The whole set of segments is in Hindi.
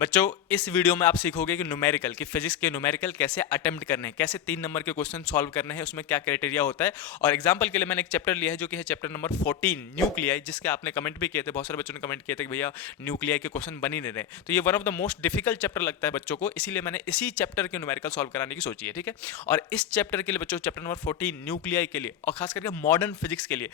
बच्चों इस वीडियो में आप सीखोगे कि न्यूमेरिकल की फिजिक्स के न्यूमेरिकल कैसे अटेम्प्ट करने हैं, कैसे 3 नंबर के क्वेश्चन सॉल्व करने हैं, उसमें क्या क्राइटेरिया होता है। और एग्जांपल के लिए मैंने एक चैप्टर लिया है जो कि है चैप्टर नंबर 14 न्यूक्लियाई, जिसके आपने कमेंट भी किए थे, बहुत सारे बच्चों ने कमेंट किए थे कि भैया न्यूक्लियाई के क्वेश्चन बन ही नहीं रहे। तो ये one of the most difficult chapter लगता है बच्चों को, इसीलिए मैंने इसी चैप्टर के न्यूमेरिकल सॉल्व कराने की सोची है, ठीक है। और इस चैप्टर के लिए बच्चों, चैप्टर नंबर 14 न्यूक्लियाई के लिए और खास करके मॉडर्न फिजिक्स के लिए,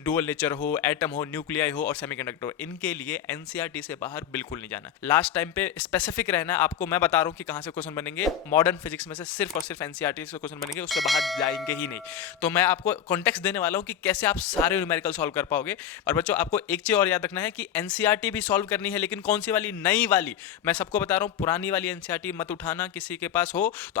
डुअल नेचर हो, एटम हो, न्यूक्लियाई हो और सेमीकंडक्टर हो, इनके लिए एनसीईआरटी से बाहर बिल्कुल नहीं जाना। लास्ट टाइम पे स्पेसिफिक रहना है आपको, मैं बता रहा हूं कि कहां से क्वेश्चन बनेंगे। मॉडर्न फिजिक्स में से सिर्फ और सिर्फ एनसीईआरटी से क्वेश्चन बनेंगे, उससे बाहर जाएंगे ही नहीं। तो मैं आपको कॉन्टेक्स्ट देने वाला हूं कि कैसे आप सारे न्यूमेरिकल सॉल्व कर पाओगे। और बच्चों आपको एक चीज और याद रखना है कि एनसीईआरटी भी सॉल्व करनी है, लेकिन कौन सी वाली? नई वाली। मैं सबको बता रहा हूं पुरानी वाली एनसीईआरटी मत उठाना, किसी के पास हो तो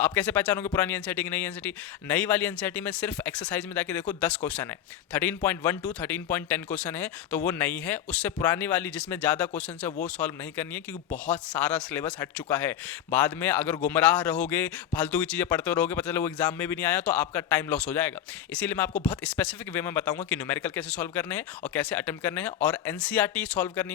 आप कैसे पहचानोगे पुरानी एनसीईआरटी की नई एनसीईआरटी? नई वाली एनसीईआरटी में सिर्फ एक्सरसाइज में जाके देखो 10 क्वेश्चन है, 13.1 टू 13.10 क्वेश्चन है, तो वो नई है। उससे पुरानी वाली जिसमें ज्यादा क्वेश्चन है वो सॉल्व नहीं करनी है, क्योंकि बहुत सारा सिलेबस हट चुका है। बाद में अगर गुमराह रहोगे, फालतू की चीजें पढ़ते रहोगे, पता चले वो एग्जाम में भी नहीं आया, तो आपका टाइम लॉस हो जाएगा। इसीलिए मैं आपको बहुत स्पेसिफिक वे में बताऊंगा कि न्यूमेरिकल कैसे सॉल्व करने हैं और कैसे अटेम्प्ट करने हैं, और एनसीईआरटी सॉल्व करनी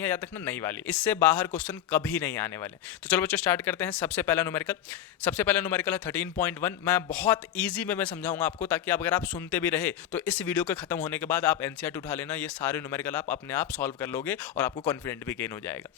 है, याद रखना नई वाली। इससे बाहर क्वेश्चन कभी नहीं आने वाले। तो चलो बच्चों स्टार्ट करते हैं। सबसे पहला न्यूमेरिकल है 13.1। मैं बहुत ईजी में समझाऊंगा आपको, ताकि अगर आप सुनते भी रहे तो इस वीडियो के खत्म होने के बाद आप एनसीईआरटी उठा लेना, ये सारे न्यूमेरिकल आप अपने आप सॉल्व कर लोगे और आपको कॉन्फिडेंट भी गेन हो जाएगा।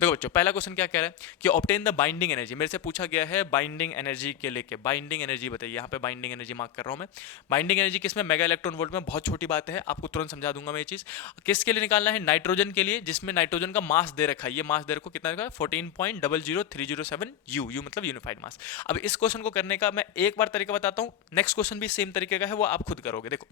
देखो बच्चों पहला क्वेश्चन क्या कह रहा है कि ऑब्टेन द बाइंडिंग एनर्जी। मेरे से पूछा गया है बाइंडिंग एनर्जी के लेके, बाइंडिंग एनर्जी बताइए। यहाँ पे बाइंडिंग एनर्जी मार्क कर रहा हूं मैं। बाइंडिंग एनर्जी किसमें? मेगा इलेक्ट्रॉन वोल्ट में। बहुत छोटी बात है, आपको तुरंत समझा दूंगा मैं ये चीज। किसके लिए निकालना है? नाइट्रोजन के लिए, जिसमें नाइट्रोजन का मास दे रखा है। ये मास दे रखो कितना है? 14.00307 यू, यू मतलब यूनिफाइड मास। अब इस क्वेश्चन को करने का मैं एक बार तरीका बताता हूं, नेक्स्ट क्वेश्चन भी सेम तरीके का है, वो आप खुद करोगे। देखो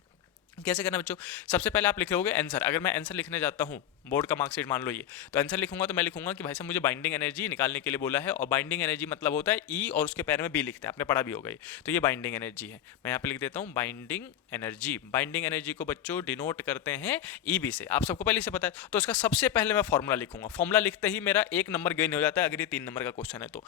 कैसे करना बच्चों। सबसे पहले आप लिखोगे आंसर। अगर मैं आंसर लिखने जाता हूं, बोर्ड का मार्कशीट मान लो ये, तो आंसर लिखूंगा तो मैं लिखूंगा कि भाई साहब मुझे बाइंडिंग एनर्जी निकालने के लिए बोला है, और बाइंडिंग एनर्जी मतलब होता है ई और उसके पैर में बी लिखते हैं, आपने पढ़ा भी होगा ये। तो ये बाइंडिंग एनर्जी है। मैं यहाँ पे लिख देता हूँ बाइंडिंग एनर्जी। बाइंडिंग एनर्जी को बच्चों डिनोट करते हैं ई बी से, आप सबको पहले से पता है। तो इसका सबसे पहले मैं फॉर्मुला लिखूंगा। फॉर्मुला लिखते ही मेरा 1 नंबर गेन हो जाता है, अगर ये 3 नंबर का क्वेश्चन है तो।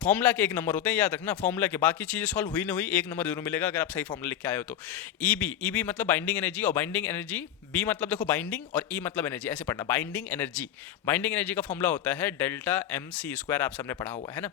फॉर्मुला के 1 नंबर होते हैं, याद रखना। फॉर्मुला के बाकी चीजें सॉल्व हुई नहीं हुई, 1 नंबर जरूर मिलेगा अगर आप सही फॉर्मुला लिख के आए हो तो। ई बी मतलब बाइंडिंग एनर्जी, और बाइंडिंग एनर्जी बी मतलब देखो बाइंडिंग, और ई मतलब एनर्जी, ऐसे पढ़ना बाइंडिंग एनर्जी। बाइंडिंग एनर्जी का फॉर्मुला होता है डेल्टा एम सी स्क्वायर, आप सबने पढ़ा हुआ है ना।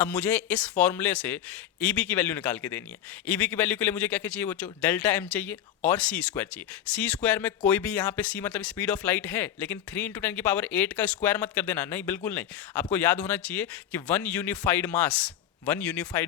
अब मुझे इस फॉर्मूले से ई बी की वैल्यू निकाल के देनी है। ई बी की वैल्यू के लिए मुझे क्या क्या चाहिए बच्चों? डेल्टा एम चाहिए और सी स्क्वायर चाहिए। सी स्क्वायर में कोई भी, यहाँ पे सी मतलब स्पीड ऑफ लाइट है, लेकिन 3 × 10⁸ का स्क्वायर मत कर देना, नहीं बिल्कुल नहीं। आपको याद होना चाहिए कि वन यूनिफाइड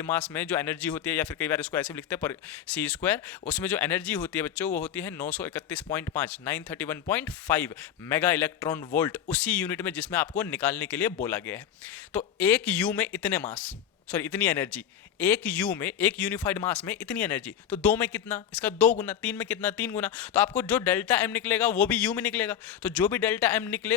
मास में जो एनर्जी होती है, या फिर कई बार इसको ऐसे भी लिखते हैं पर सी स्क्वायर, उसमें जो एनर्जी होती है बच्चों वो होती है 931.5 931.5 मेगा इलेक्ट्रॉन वोल्ट, उसी यूनिट में जिसमें आपको निकालने के लिए बोला गया है। तो एक यू में इतने मास, सॉरी इतनी एनर्जी, एक यू में, एक यूनिफाइड मास में इतनी एनर्जी, तो 2 में कितना? इसका 2 गुना। 3 में कितना? 3 गुना। तो आपको जो डेल्टा एम निकलेगा वो भी यू में निकलेगा। तो जो भी डेल्टा एम निकले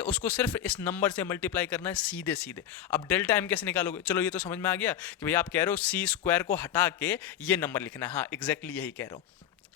उसको सिर्फ इस नंबर से मल्टीप्लाई करना है सीधे सीधे। अब डेल्टा एम कैसे निकालोगे? चलो ये तो समझ में आ गया कि भैया आप कह रहे हो सी स्क्वायर को हटा के ये नंबर लिखना है। हाँ एग्जैक्टली यही कह रहा हूं।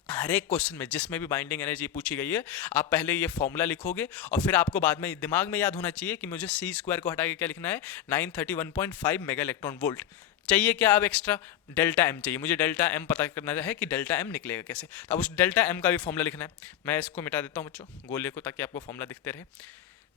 हर एक क्वेश्चन में जिसमें भी बाइंडिंग एनर्जी पूछी गई है, आप पहले ये फॉर्मूला लिखोगे, और फिर आपको बाद में दिमाग में याद होना चाहिए कि मुझे सी स्क्वायर को हटा के क्या लिखना है? 931.5 मेगा इलेक्ट्रॉन वोल्ट चाहिए। क्या अब एक्स्ट्रा? डेल्टा एम चाहिए। मुझे डेल्टा एम पता करना है कि डेल्टा एम निकलेगा कैसे। तो अब उस डेल्टा एम का भी फॉर्मूला लिखना है। मैं इसको मिटा देता हूँ बच्चों गोले को, ताकि आपको फॉर्मूला दिखते रहे।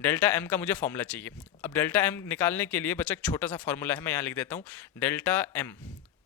डेल्टा एम का मुझे फॉर्मूला चाहिए। अब डेल्टा एम निकालने के लिए बच्चा एक छोटा सा फॉर्मूला है, मैं यहाँ लिख देता हूँ। डेल्टा एम,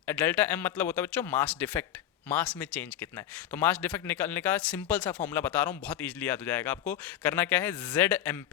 डेल्टा एम मतलब होता है बच्चों मास डिफेक्ट, मास में चेंज कितना है। तो मास डिफेक्ट निकालने का सिंपल सा फॉर्मूला बता रहा हूँ, बहुत इजीली याद हो जाएगा आपको। करना क्या है? जेड एम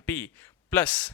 पी प्लस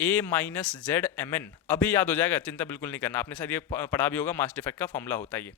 ए माइनस जेड एम एन। अभी याद हो जाएगा, चिंता बिल्कुल नहीं करना, आपने शायद ये पढ़ा भी होगा, मास डिफेक्ट का फॉर्मूला होता है ये।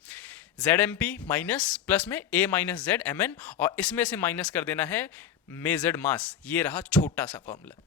Z M P minus plus में A minus Z M N, और इसमें से माइनस कर देना है मेजर्ड मास। ये रहा छोटा सा फॉर्मूला।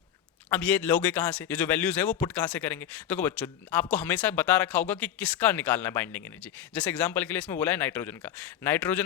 अब ये लोगे कहाँ से? ये जो वैल्यूज है वो पुट कहाँ से करेंगे? तो बच्चों आपको हमेशा बता रखा होगा कि किसका निकालना है बाइंडिंग एनर्जी। जैसे एग्जांपल के लिए इसमें बोला है नाइट्रोजन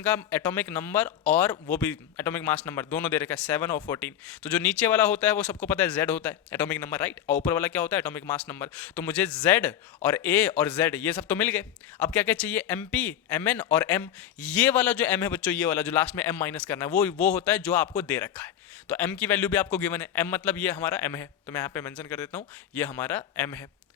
का एटॉमिक नंबर और वो भी एटॉमिक मास नंबर दोनों दे रखा है 7 और 14। तो जो नीचे वाला होता है वो सबको पता है Z होता है एटॉमिक नंबर, राइट, और ऊपर वाला क्या होता है? Atomic mass number. तो मुझे Z और A और Z ये सब तो मिल गए। अब क्या क्या चाहिए? MP, MN और M। ये वाला जो M है बच्चों, ये वाला जो लास्ट में M माइनस करना है, वो होता है जो आपको दे रखा है। तो m की वैल्यू भी आपको गिवन है। m मतलब ये हमारा m है, तो मैं यहाँ पे मेंशन कर देता हूँ ये हमारा m है।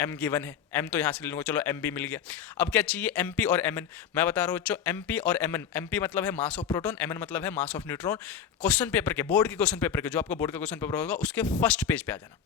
m गिवन है, m तो यहाँ से ले लूंगा, चलो m भी मिल गया। अब क्या चाहिए, mp और mn। मैं बता रहा हूँ बच्चों, mp और mn, mp मतलब है मास ऑफ प्रोटॉन, mn मतलब है mass of neutron. Question paper के, बोर्ड के क्वेश्चन पेपर के, जो आपका बोर्ड का क्वेश्चन पेपर होगा उसके फर्स्ट पेज पे आ जाना।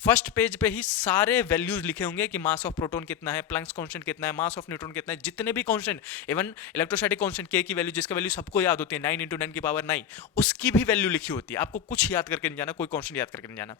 फर्स्ट पेज पे ही सारे वैल्यूज लिखे होंगे कि मास ऑफ प्रोटॉन कितना है, प्लैंक्स कांस्टेंट कितना है, मास ऑफ न्यूट्रॉन कितना है, जितने भी कांस्टेंट, इवन इलेक्ट्रोस्टैटिक कांस्टेंट के की वैल्यू, जिसका वैल्यू सबको याद होती है 9 × 10⁹, उसकी भी वैल्यू लिखी होती है। आपको कुछ याद करके नहीं जाना, कोई कांस्टेंट याद करके नहीं जाना,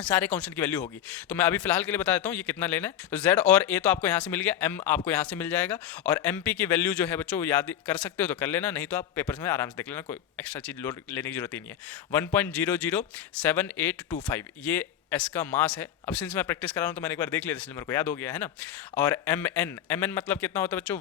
सारे कांस्टेंट की वैल्यू होगी। तो मैं अभी फिलहाल के लिए बता देता हूँ ये कितना लेना है। तो z और a तो आपको यहाँ से मिल गया, m आपको यहाँ से मिल जाएगा, और mp की वैल्यू जो है बच्चों याद कर सकते हो तो कर लेना, नहीं तो आप पेपर्स में आराम से देख लेना, कोई एक्स्ट्रा चीज लोड लेने की जरूरत ही नहीं है। 1.007825 ये एस का मास है। अब सिंस मैं प्रैक्टिस कर रहा हूँ तो मैंने एक बार देख लिया, इसलिए मेरे को याद हो गया है ना। और mn मतलब कितना होता है बच्चों,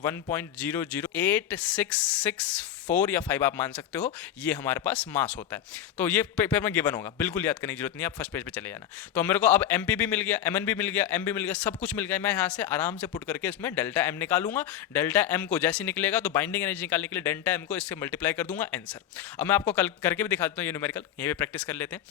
1.00866 या 5 आप मान सकते हो, ये हमारे पास मास होता है। तो ये पेपर में गिवन होगा, बिल्कुल याद करने की जरूरत नहीं है, आप फर्स्ट पेज पे चले जाना। तो मेरे को अब mp भी मिल गया, mn भी मिल गया, m भी मिल गया, सब कुछ मिल गया। मैं यहाँ से आराम से पुट करके इसमें डेल्टा m निकालूंगा। डेल्टा m को जैसे निकलेगा तो बाइंडिंग एनर्जी निकालने के लिए डेल्टा m को इससे मल्टीप्लाई कर दूंगा, आंसर। अब मैं आपको कल करके भी दिखा देता हूँ ये न्यूमेरिकल, ये भी प्रैक्टिस कर लेते हैं।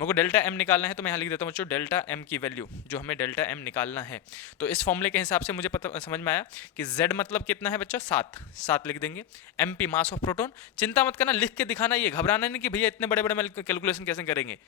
मेरे को डेल्टा m निकालना है तो मैं यहाँ लिख देता हूँ बच्चों, डेल्टा m की वैल्यू जो हमें डेल्टा m निकालना है, तो इस फॉर्मूले के हिसाब से मुझे पता समझ में आया कि z मतलब कितना है बच्चा, 7 लिख देंगे। mp मास ऑफ प्रोटॉन, चिंता मत करना, लिख के दिखाना, ये घबराना नहीं कि भैया इतने बड़े बड़े कैलकुलेशन कैसे करेंगे।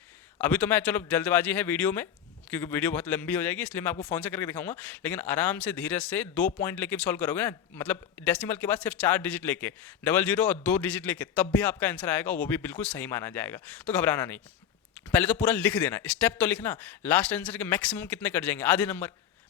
अभी तो मैं, चलो जल्दबाजी है वीडियो में, क्योंकि वीडियो बहुत लंबी हो जाएगी, इसलिए मैं आपको फोन से करके दिखाऊंगा, लेकिन आराम से धीरे से 2 पॉइंट लेके सॉल्व करोगे ना, मतलब डेसिमल के बाद सिर्फ 4 डिजिट लेके, 00 और 2 डिजिट लेके, तब भी आपका आंसर आएगा, वो भी बिल्कुल सही माना जाएगा। तो घबराना नहीं, पहले तो पूरा लिख देना, स्टेप तो लिखना, लास्ट आंसर के मैक्सिमम कितने कट जाएंगे, आधे नंबर।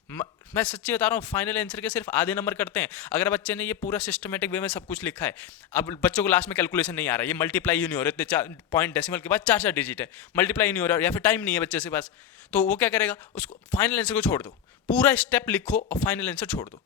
मैं सच्ची बता रहा हूँ, फाइनल आंसर के सिर्फ आधे नंबर करते हैं अगर बच्चे ने ये पूरा सिस्टमेटिक वे में सब कुछ लिखा है। अब बच्चों को लास्ट में कैलकुलेशन नहीं आ रहा है, ये मल्टीप्लाई ही नहीं हो रहा, इतने पॉइंट डेसिमल के बाद 4 डिजिट है, मल्टीप्लाई ही नहीं हो रहा, या फिर टाइम नहीं है बच्चे के पास, तो वो क्या करेगा, उसको फाइनल आंसर को छोड़ दो, पूरा स्टेप लिखो और फाइनल आंसर छोड़ दो,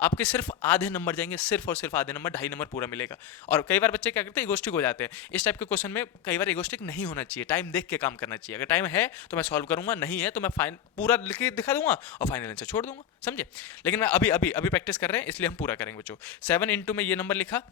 आपके सिर्फ आधे नंबर जाएंगे, सिर्फ और सिर्फ आधे नंबर, 2.5 नंबर पूरा मिलेगा। और कई बार बच्चे क्या करते हैं, इगोस्टिक हो जाते हैं। इस टाइप के क्वेश्चन में कई बार इगोस्टिक नहीं होना चाहिए, टाइम देख के काम करना चाहिए। अगर टाइम है तो मैं सॉल्व करूंगा, नहीं है तो मैं पूरा लिख के दिखा दूंगा और फाइनल आंसर छोड़ दूंगा, समझे। लेकिन मैं अभी प्रैक्टिस कर रहे हैं, इसलिए हम पूरा करेंगे बच्चों। 7 इंटू में ये नंबर लिखा,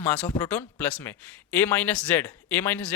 मास ऑफ प्रोटॉन, प्लस में a माइनस जेड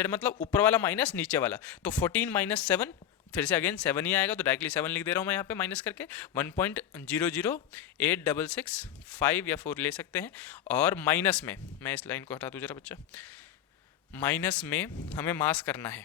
मतलब ऊपर वाला माइनस नीचे वाला, तो 14 माइनस 7, फिर से अगेन 7 ही आएगा, तो डायरेक्टली 7 लिख दे रहा हूँ मैं यहाँ पे माइनस करके। 1.00866 या 4 ले सकते हैं। और माइनस में, मैं इस लाइन को हटा दूँ जरा बच्चा, माइनस में हमें मास करना है,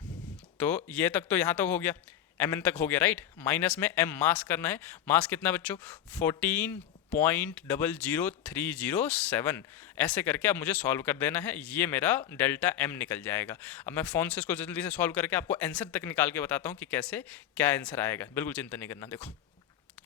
तो ये तक तो यहाँ तक हो गया, mn तक हो गया, राइट। माइनस में m मास करना है, मास कितना बच्चों, 14.00307, ऐसे करके अब मुझे सॉल्व कर देना है, ये मेरा डेल्टा m निकल जाएगा। अब मैं फोन से इसको जल्दी से सॉल्व करके आपको आंसर तक निकाल के बताता हूँ कि कैसे क्या आंसर आएगा, बिल्कुल चिंता नहीं करना। देखो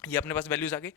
ये अपने पास वैल्यूज आ गई।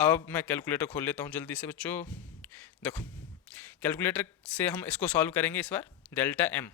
अब मैं कैलकुलेटर खोल लेता हूँ जल्दी से बच्चों। देखो कैलकुलेटर से हम इसको सॉल्व करेंगे इस बार। डेल्टा m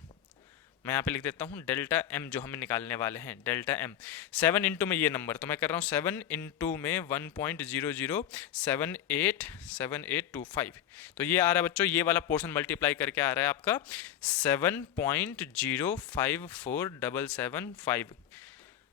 मैं यहाँ पे लिख देता हूँ, डेल्टा m जो हमें निकालने वाले हैं, डेल्टा m 7 इंटू में ये नंबर, तो मैं कर रहा हूँ 7 इंटू में 1.00787825, तो ये आ रहा है बच्चों, ये वाला पोर्शन मल्टीप्लाई करके आ रहा है आपका 7.054775।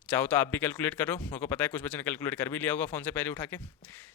चाहो तो आप भी कैलकुलेट करो, मेरे को पता है कुछ बच्चों ने कैलकुलेट कर भी लिया होगा फ़ोन से पहले उठा के।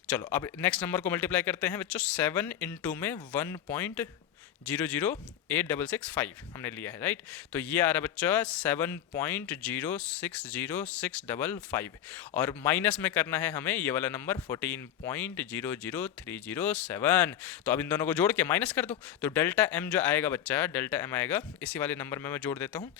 चलो अब नेक्स्ट नंबर को मल्टीप्लाई करते हैं बच्चों, 7 इंटू में 1.008665 हमने लिया है, राइट। तो ये आ रहा है बच्चा 7.060655, और माइनस में करना है हमें ये वाला नंबर 14.00307। तो अब इन दोनों को जोड़ के माइनस कर दो, तो डेल्टा m जो आएगा बच्चा, डेल्टा m आएगा इसी वाले नंबर में मैं जोड़ देता हूँ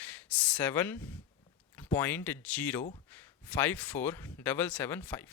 7.054775।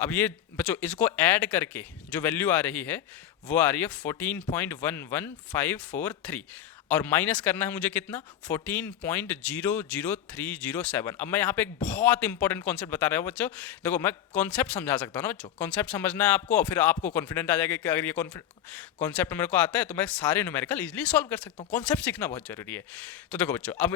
अब ये बच्चों इसको ऐड करके जो वैल्यू आ रही है वो आ रही है 14.11543, और माइनस करना है मुझे कितना, 14.00307। अब मैं यहाँ पे एक बहुत इंपॉर्टेंट कॉन्सेप्ट बता रहा हूँ बच्चों। देखो मैं कॉन्सेप्ट समझा सकता हूँ ना बच्चों, कॉन्सेप्ट समझना है आपको, और फिर आपको कॉन्फिडेंट आ जाएगा कि अगर ये कॉन्सेप्ट मेरे को आता है तो मैं सारे न्यूमेरिकल इजीली सॉल्व कर सकता हूँ। कॉन्सेप्ट सीखना बहुत जरूरी है। तो देखो बच्चों, अब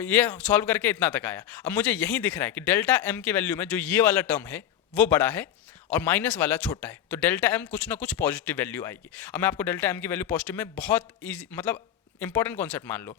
ये सॉल्व करके इतना तक आया, अब मुझे यही दिख रहा है कि डेल्टा एम की वैल्यू में जो ये वाला टर्म है वो बड़ा है और माइनस वाला छोटा है, तो डेल्टा एम कुछ ना कुछ पॉजिटिव वैल्यू आएगी। अब मैं आपको डेल्टा एम की वैल्यू पॉजिटिव में बहुत इजी, मतलब इंपॉर्टेंट कॉन्सेप्ट मान लो,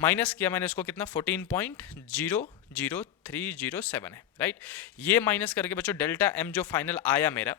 माइनस किया मैंने इसको कितना 14.00307 है, राइट। ये माइनस करके बच्चों डेल्टा एम जो फाइनल आया मेरा,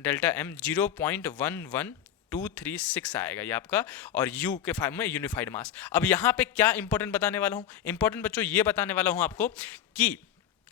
डेल्टा एम 0.11236 आएगा ये आपका, और U के फॉर्म में यूनिफाइड मास। अब यहाँ पे क्या इंपॉर्टेंट बताने वाला हूँ, इंपॉर्टेंट बच्चों ये बताने वाला हूँ आपको कि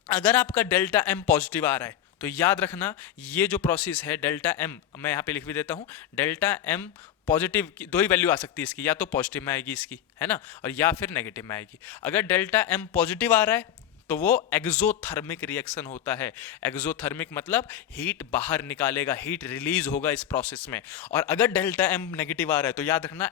अगर आपका डेल्टा एम पॉजिटिव आ रहा है तो याद रखना ये जो प्रोसेस है डेल्टा एम, मैं यहाँ पे लिख भी देता हूँ, डेल्टा एम पॉजिटिव की दो ही वैल्यू आ सकती है इसकी, या तो पॉजिटिव में आएगी इसकी, है ना, और या फिर नेगेटिव में आएगी। अगर डेल्टा एम पॉजिटिव आ रहा है तो वो एक्सोथर्मिक रिएक्शन होता है। एक्सोथर्मिक मतलब हीट बाहर निकालेगा, हीट रिलीज होगा इस प्रोसेस में। और अगर डेल्टा एम नेगेटिव आ रहा है तो याद रखना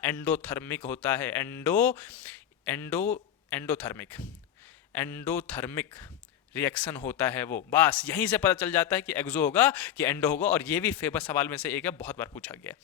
एंडोथर्मिक होता है। एंडोथर्मिक एंडोथर्मिक रिएक्शन होता है वो। बस यहीं से पता चल जाता है कि एक्सो होगा कि एंडो होगा, और ये भी फेमस सवाल में से एक है, बहुत बार पूछा गया है।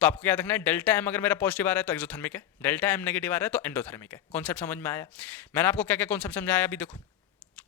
तो आपको क्या रखना है, डेल्टा एम अगर मेरा पॉजिटिव आ रहा है तो एक्सोथर्मिक है, डेल्टा एम नेगेटिव आ रहा है तो एंडोथर्मिक है। कॉन्सेप्ट समझ में आया? मैंने आपको क्या क्या कॉन्सेप्ट समझाया अभी देखो,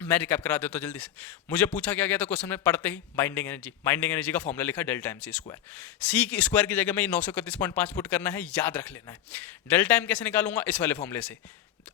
मैं रिकैप करा देता हूँ जल्दी से। मुझे पूछा क्या गया था क्वेश्चन में पढ़ते ही, बाइंडिंग एनर्जी का फॉर्मूला लिखा डेल्टा एम सी स्क्वायर। सी की स्क्वायर की जगह में 931.5 पुट करना है, याद रख लेना है। डेल्टा एम कैसे निकालूंगा, इस वाले फॉर्मूले से।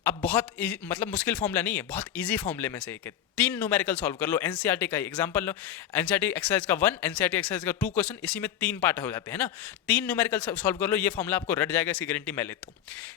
अब बहुत मतलब मुश्किल फॉर्मूला नहीं है, बहुत इजी फॉर्मूले में से एक है। 3 न्यूमेरिकल सॉल्व कर लो, एनसीईआरटी का एग्जांपल लो, एनसीईआरटी एक्सरसाइज का 1, एनसीईआरटी एक्सरसाइज का 2 क्वेश्चन, इसी में 3 पार्ट हो जाते हैं ना। 3 न्यूमेरिकल सॉल्व कर लो, ये फॉर्मूला आपको रट जाएगा, इसकी गारंटी मैं लेता हूँ।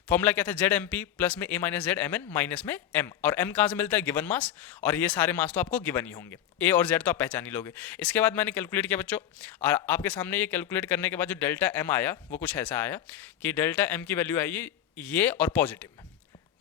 फॉर्मूला क्या था, जेड एम पी प्लस में A minus Z M N minus में एम, और एम कहाँ से मिलता है, गिवन मास, और ये सारे मास तो आपको गिवन ही होंगे, ए और जेड तो आप पहचान ही लोगे। इसके बाद मैंने कैलकुलेट किया बच्चों, और आपके सामने ये कैलकुलेट करने के बाद जो डेल्टा एम आया वो कुछ ऐसा आया कि डेल्टा एम की वैल्यू आई ये और पॉजिटिव में।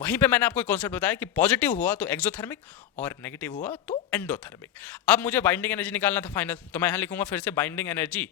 वहीं पे मैंने आपको कॉन्सेप्ट बताया कि पॉजिटिव हुआ तो एक्सोथर्मिक और नेगेटिव हुआ तो एंडोथर्मिक। अब मुझे बाइंडिंग एनर्जी निकालना था फाइनल, तो मैं यहां लिखूंगा फिर से बाइंडिंग एनर्जी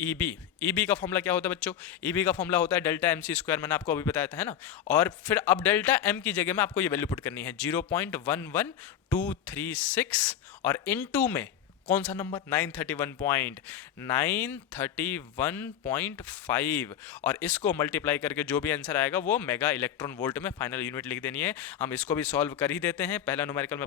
ईबी का फॉर्मूला क्या होता है बच्चों, ईबी का फॉर्मूला होता है डेल्टा एम सी स्क्वायर, मैंने आपको अभी बताया था, है ना। और फिर अब डेल्टा एम की जगह में आपको ये वैल्यू पुट करनी है 0.11236, और इनटू में कौन सा नंबर, 931.5, और इसको मल्टीप्लाई करके जो भी आंसर आएगा वो मेगा इलेक्ट्रॉन वोल्ट में फाइनल यूनिट लिख देनी है। हम इसको भी सॉल्व कर ही देते हैं, पहला न्यूमेरिकल मैं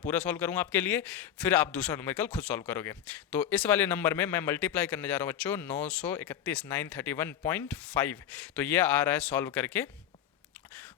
पूरा सॉल्व करूंगा आपके लिए, फिर आप दूसरा न्यूमेरिकल खुद सॉल्व करोगे। तो इस वाले नंबर में मैं मल्टीप्लाई करने जा रहा हूं बच्चों 931 तो ये आ रहा है सॉल्व करके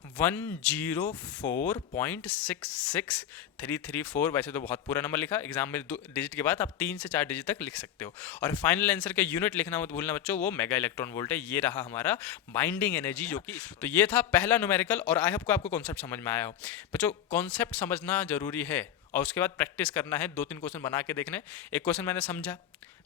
104.66334। वैसे तो बहुत पूरा नंबर लिखा, एग्जाम में 2 डिजिट के बाद आप 3 से 4 डिजिट तक लिख सकते हो। और फाइनल आंसर के यूनिट लिखना मत भूलना बच्चों, वो मेगा इलेक्ट्रॉन वोल्ट है। ये रहा हमारा बाइंडिंग एनर्जी, जो कि तो ये था पहला न्यूमेरिकल, और आई होप को आपको कॉन्सेप्ट समझ में आया हो। बच्चों कॉन्सेप्ट समझना जरूरी है, और उसके बाद प्रैक्टिस करना है, 2-3 क्वेश्चन बना के देखने। एक क्वेश्चन मैंने समझा,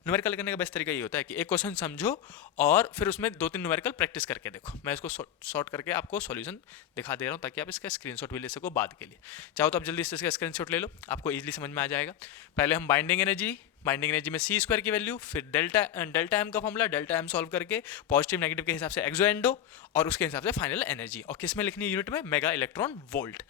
न्यूमेरिकल करने का बेस्ट तरीका ये होता है कि एक क्वेश्चन समझो और फिर उसमें 2-3 न्यूमेरिकल प्रैक्टिस करके देखो। मैं इसको शॉर्ट करके आपको सॉल्यूशन दिखा दे रहा हूँ ताकि आप इसका स्क्रीनशॉट भी ले सको बाद के लिए। चाहो तो आप जल्दी से इसका स्क्रीनशॉट ले लो, आपको इजीली समझ में आ जाएगा। पहले हम बाइंडिंग एनर्जी में सी स्क्वायर की वैल्यू, फिर डेल्टा एम का फॉर्मूला, डेल्टा एम सॉल्व करके पॉजिटिव नेगेटिव के हिसाब से एक्सो एंडो, और उसके हिसाब से फाइनल एनर्जी, और किस में लिखनी है यूनिट में, मेगा इलेक्ट्रॉन वोल्ट।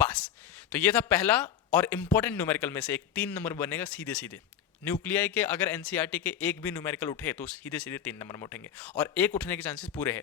बस, तो ये था पहला और इंपॉर्टेंट न्यूमेरिकल में से एक, 3 नंबर बनेगा सीधे सीधे। न्यूक्लियाई के अगर एनसीईआरटी के एक भी न्यूमेरिकल उठे तो सीधे सीधे 3 नंबर में उठेंगे, और एक उठने के चांसेस पूरे हैं।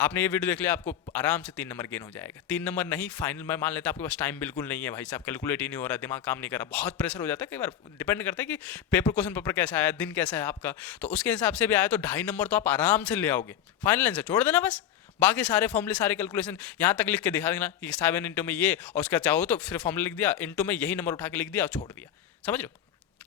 आपने ये वीडियो देख लिया, आपको आराम से 3 नंबर गेन हो जाएगा। 3 नंबर नहीं फाइनल, मैं मान लेता आपके पास टाइम बिल्कुल नहीं है भाई साहब, कैलकुलेट ही नहीं हो रहा, दिमाग काम नहीं कर रहा, बहुत प्रेशर हो जाता है। कई बार डिपेंड करता है कि क्वेश्चन पेपर कैसा आया, दिन कैसा है आपका, तो उसके हिसाब से भी आया तो 2.5 नंबर तो आप आराम से ले आओगे। फाइनल आंसर छोड़ देना बस, बाकी सारे फॉर्मूले सारे कैलकुलेशन यहाँ तक लिख के दिखा देना कि 7 इंटू में ये, और उसका चाहो तो फिर फॉर्मूला लिख दिया, इंटू में यही नंबर उठा के लिख दिया और छोड़ दिया, समझ लो।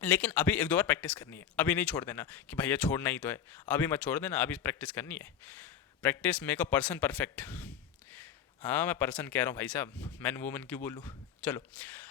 लेकिन अभी 1-2 बार प्रैक्टिस करनी है, अभी नहीं छोड़ देना कि भैया छोड़ना ही तो है, अभी मत छोड़ देना, अभी प्रैक्टिस करनी है। Practice make a person perfect. हाँ मैं पर्सन कह रहा हूँ भाई साहब, मैन वुमन क्यों बोलूँ। चलो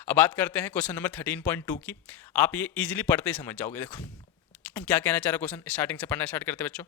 अब बात करते हैं क्वेश्चन नंबर 13.2 की। आप ये इजीली पढ़ते ही समझ जाओगे। देखो क्या कहना चाह रहा है क्वेश्चन, स्टार्टिंग से पढ़ना स्टार्ट करते बच्चों।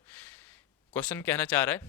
क्वेश्चन कहना चाह रहा है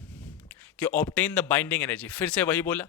कि ऑब्टेन द बाइंडिंग एनर्जी, फिर से वही बोला,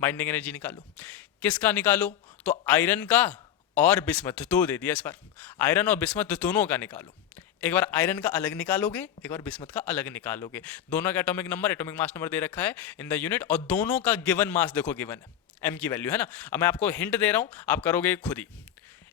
बाइंडिंग एनर्जी निकालो। किसका निकालो, तो आयरन का और बिस्मथ, 2 दे दिया इस बार, आयरन और बिस्मथ दोनों का निकालो। एक बार आयरन का अलग निकालोगे, एक बार बिस्मथ का अलग निकालोगे। दोनों का एटॉमिक मास नंबर दे रखा है इन द यूनिट, और दोनों का गिवन मास देखो, गिवन है एम की वैल्यू, है ना। अब मैं आपको हिंट दे रहा हूं, आप करोगे खुद ही।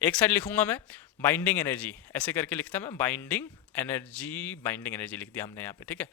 एक साइड लिखूंगा मैं बाइंडिंग एनर्जी, ऐसे करके लिखता मैं बाइंडिंग एनर्जी लिख दिया हमने यहाँ पे, ठीक है।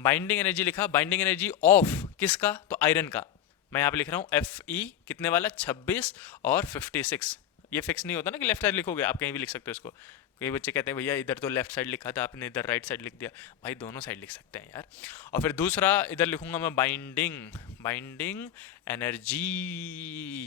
बाइंडिंग एनर्जी लिखा, बाइंडिंग एनर्जी ऑफ किसका, तो आयरन का। मैं यहाँ पे लिख रहा हूँ Fe कितने वाला, 26 और 56। ये फिक्स नहीं होता ना कि लेफ्ट साइड लिखोगे, आप कहीं भी लिख सकते हो इसको। कई बच्चे कहते हैं भैया इधर तो लेफ्ट साइड लिखा था आपने, इधर राइट साइड लिख दिया। भाई दोनों साइड लिख सकते हैं यार। और फिर दूसरा इधर लिखूंगा मैं बाइंडिंग एनर्जी,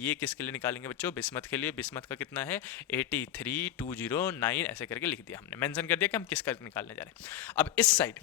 ये किसके लिए निकालेंगे बच्चों, बिस्मथ के लिए। बिस्मथ का कितना है 83209, ऐसे करके लिख दिया हमने, मेंशन कर दिया कि हम किसका निकालने जा रहे हैं। अब इस साइड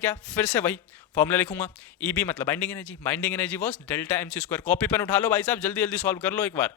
क्या, फिर से वही फॉर्मूला लिखूंगा, ईबी मतलब binding energy was delta M C square. Copy pen उठा लो भाई साहब, जल्दी जल्दी सॉल्व कर लो एक बार।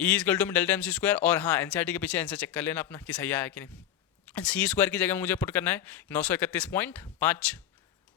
ई इज टू में डेल्टा एम सी स्क्वायर, और हाँ एनसीईआरटी के पीछे आंसर चेक कर लेना अपना कि सही आया कि नहीं। सी स्क्वायर की जगह मुझे पुट करना है 931.5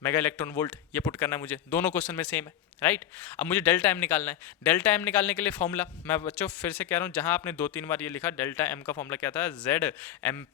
मेगा इलेक्ट्रॉन वोल्ट, ये पुट करना है मुझे, दोनों क्वेश्चन में सेम है, राइट। अब मुझे डेल्टा एम निकालना है। डेल्टा एम निकालने के लिए फॉर्मूला मैं बच्चों फिर से कह रहा हूँ, जहाँ आपने 2-3 बार ये लिखा, डेल्टा एम का फॉर्मूला क्या था, जेड एम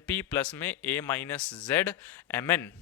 पी प्लस में A minus Z M N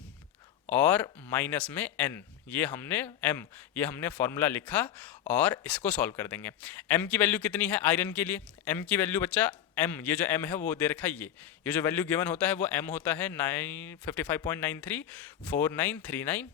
और माइनस में एन, ये हमने फॉर्मूला लिखा और इसको सॉल्व कर देंगे। एम की वैल्यू कितनी है आयरन के लिए, एम की वैल्यू बच्चा एम, ये जो एम है वो दे रखा है, ये जो वैल्यू गिवन होता है वो एम होता है 955.934939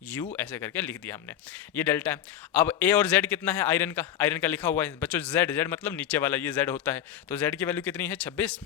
यू, ऐसे करके लिख दिया हमने, ये डेल्टा है। अब ए और जेड कितना है आयरन का लिखा हुआ है बच्चों, जेड मतलब नीचे वाला ये जेड होता है, तो जेड की वैल्यू कितनी है 26,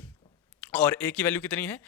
और ए की वैल्यू कितनी है,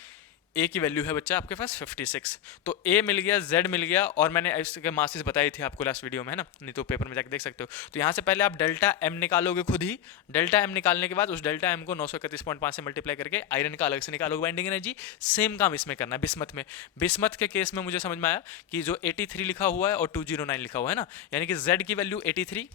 ए की वैल्यू है बच्चा आपके पास 56। तो ए मिल गया, जेड मिल गया, और मैंने इसके मासेस बताई थी आपको लास्ट वीडियो में, है ना, नहीं तो पेपर में जाकर देख सकते हो। तो यहाँ से पहले आप डेल्टा एम निकालोगे खुद ही, डेल्टा एम निकालने के बाद उस डेल्टा एम को 931.5 से मल्टीप्लाई करके आयरन का अलग से निकालोगे बाइंडिंग एनर्जी। सेम काम इसमें करना है बिस्मथ में। बिस्मथ के केस में मुझे समझ में आया कि जो 83 लिखा हुआ है और 209 लिखा हुआ है ना, यानी कि जेड की वैल्यू 83,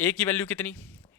ए की वैल्यू कितनी,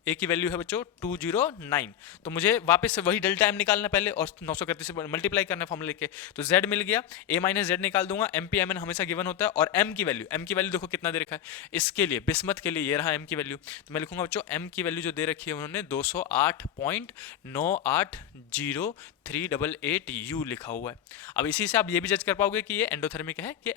ए की वैल्यू है बच्चों 209, तो मुझे वापस से वही डेल्टा एम निकालना पहले और 931 से मल्टीप्लाई करना फॉर्मूला लेके, तो जेड मिल गया, ए माइनस जेड निकाल दूंगा, एम पी एम एन हमेशा गिवन होता है, और एम की वैल्यू देखो कितना दे रखा है इसके लिए, बिस्मथ के लिए ये रहा एम की वैल्यू, तो मैं लिखूंगा बच्चों एम की वैल्यू जो दे रखी है उन्होंने 208.98388 यू लिखा हुआ है। अब इसी से आप ये भी जज कर पाओगे कि ये एंडोथर्मिक है कि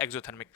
एक्सोथर्मिक।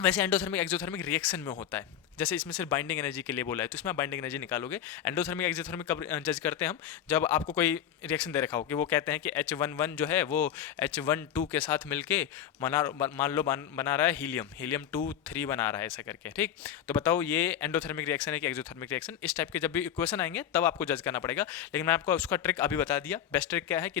वैसे एंडोथर्मिक एक्सोथर्मिक रिएक्शन में होता है, जैसे इसमें सिर्फ बाइंडिंग एनर्जी के लिए बोला है, तो इसमें आप बाइंडिंग एनर्जी निकालोगे। एंडोथर्मिक एक्सोथर्मिक कब जज करते हैं हम, जब आपको कोई रिएक्शन दे रखा हो कि वो कहते हैं कि H11 जो है वो H12 के साथ मिलके मान लो बना रहा है हीलियम 2 3 बना रहा है ऐसा करके, ठीक। तो बताओ ये एंडोथर्मिक रिएक्शन है कि एक्सोथर्मिक रिएक्शन, इस टाइप के जब भी इक्वेशन आएंगे तब आपको जज करना पड़ेगा। लेकिन मैं आपको उसका ट्रिक अभी बता दिया। बेस्ट ट्रिक क्या है कि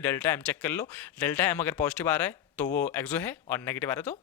डेल्टा एम चेक कर लो, डेल्टा एम अगर पॉजिटिव आ रहा है तो वो एक्सो है, और नेगेटिव आ रहा है तो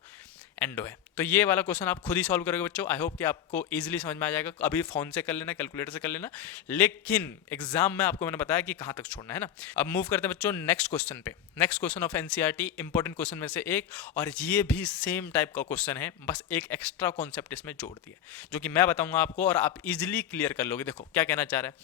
एंडो है। तो ये वाला क्वेश्चन आप खुद ही सॉल्व करोगे बच्चों। आई होप कि आपको इजीली समझ में आ जाएगा। अभी फोन से कर लेना, कैलकुलेटर से कर लेना, लेकिन एग्जाम में आपको मैंने बताया कि कहां तक छोड़ना है ना। अब मूव करते हैं बच्चों नेक्स्ट क्वेश्चन पे। Next question of NCERT, important question में से एक, और ये भी सेम टाइप का क्वेश्चन है, बस एक एक्स्ट्रा कॉन्सेप्ट इसमें जोड़ दिया जो कि मैं बताऊंगा आपको और आप इजिली क्लियर कर लोगे। देखो क्या कहना चाह रहा है,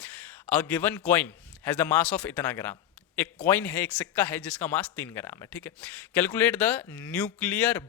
a given coin has the mass of इतना ग्राम। एक कॉइन है, एक सिक्का है जिसका मास 3 ग्राम है, ठीक है। Calculate the nuclear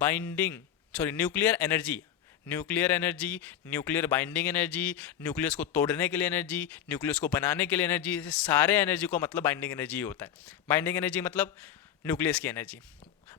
energy, nuclear binding energy, nucleus को तोड़ने के लिए एनर्जी, न्यूक्लियस को बनाने के लिए एनर्जी, सारे एनर्जी को मतलब बाइंडिंग एनर्जी होता है। बाइंडिंग एनर्जी मतलब न्यूक्लियस की एनर्जी,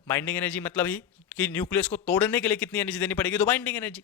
बाइंडिंग एनर्जी मतलब ही कि न्यूक्लियस को तोड़ने के लिए कितनी एनर्जी देनी पड़ेगी, तो बाइंडिंग एनर्जी।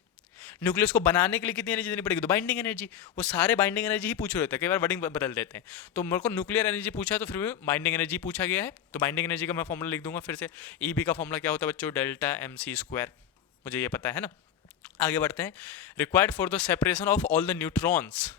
न्यूक्लियस को बनाने के लिए कितनी एनर्जी देनी पड़ेगी, तो बाइंडिंग एनर्जी। वो सारे बाइंडिंग एनर्जी ही पूछ रहे होते हैं, कई बार वर्डिंग बदल देते हैं। तो मेरे को न्यूक्लियर एनर्जी पूछा है तो फिर भी बाइंडिंग एनर्जी पूछा गया है, तो बाइंडिंग एनर्जी का मैं फॉर्मूला लिख दूंगा फिर से। ई बी का फॉर्मूला क्या होता है बच्चों, डेल्टा एम सी स्क्वायर, मुझे ये पता है ना। आगे बढ़ते हैं। Required for the separation of all the neutrons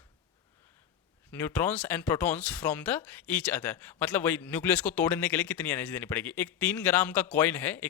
and protons from the each other, मतलब वही न्यूक्लियस को तोड़ने के लिए कितनी एनर्जी देनी पड़ेगी। एक 3 ग्राम का कॉइन है,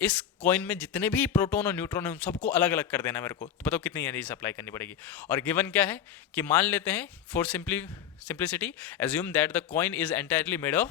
इस कॉइन में जितने भी प्रोटॉन और न्यूट्रॉन है उन सबको अलग अलग कर देना मेरे को, तो बताओ कितनी एनर्जी सप्लाई करनी पड़ेगी। और गिवन क्या है कि मान लेते हैं for simplicity assume that the coin is entirely made of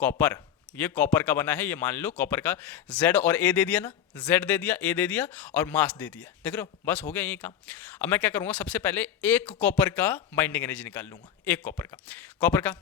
copper. ये कॉपर का बना है, ये मान लो कॉपर का। Z और A दे दिया ना, Z दे दिया, A दे दिया और मास दे दिया, देख रहे हो, बस हो गया ये काम। अब मैं क्या करूंगा, सबसे पहले एक कॉपर का बाइंडिंग एनर्जी निकाल लूंगा। एक कॉपर का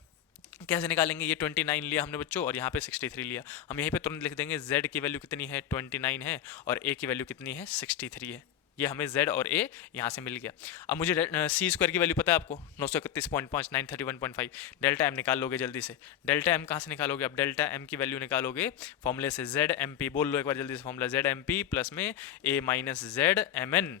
कैसे निकालेंगे, ये 29 लिया हमने बच्चों और यहाँ पे 63 लिया। हम यहीं पे तुरंत लिख देंगे Z की वैल्यू कितनी है 29 है और A की वैल्यू कितनी है 63 है। ये हमें Z और A यहाँ से मिल गया। अब मुझे सी स्क्वायर की वैल्यू पता है आपको 931.5 931.5। डेल्टा एम निकाल लोगे जल्दी से। डेल्टा एम कहाँ से निकालोगे, अब डेल्टा एम की वैल्यू निकालोगे फॉर्मूले से, जेड एम पी बोल लो एक बार जल्दी से formula, Z M P plus में A minus Z M N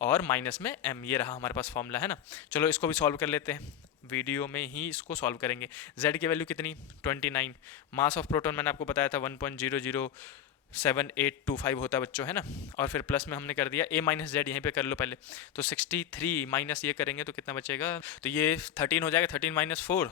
और माइनस में एम, ये रहा हमारे पास फॉर्मूला है ना। चलो इसको भी सॉल्व कर लेते हैं, वीडियो में ही इसको सॉल्व करेंगे। Z की वैल्यू कितनी 29, मास ऑफ प्रोटॉन मैंने आपको बताया था 1.007825 होता है बच्चों, है ना। और फिर प्लस में हमने कर दिया A माइनस जेड, यहीं पे कर लो पहले, तो 63 माइनस ये करेंगे तो कितना बचेगा, तो ये 13 हो जाएगा, 13 माइनस 4,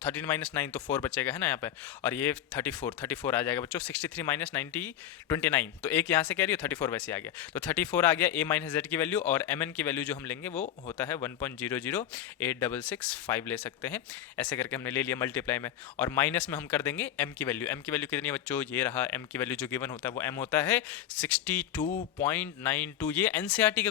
13 माइनस 9 तो 4 बचेगा, है ना यहाँ पे। और ये 34 आ जाएगा बच्चों, 63 माइनस 29, तो एक यहाँ से कह रही हो 34 वैसे आ गया, तो 34 आ गया A माइनस जेड की वैल्यू। और एम एन की वैल्यू जो हम लेंगे वो होता है 1.008665 ले सकते हैं, ऐसे करके हमने ले लिया मल्टीप्लाई में। और माइनस में हम कर देंगे एम की वैल्यू कितनी है बच्चों, ये रहा एम की वैल्यू जो गिवन होता है वो एम होता है 62.92। ये एनसीईआरटी के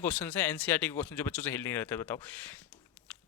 क्वेश्चन है, एनसीईआरटी के क्वेश्चन जो बच्चों से हिल नहीं रहते, बताओ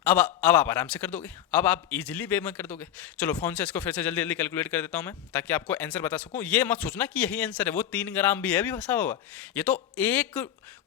अब आप आराम से कर दोगे, अब आप इजीली वे में कर दोगे। चलो फोन से इसको फिर से जल्दी जल्दी कैलकुलेट कर देता हूँ मैं, ताकि आपको आंसर बता सकूं। ये मत सोचना कि यही आंसर है, वो 3 ग्राम भी है अभी फंसा हुआ। ये तो एक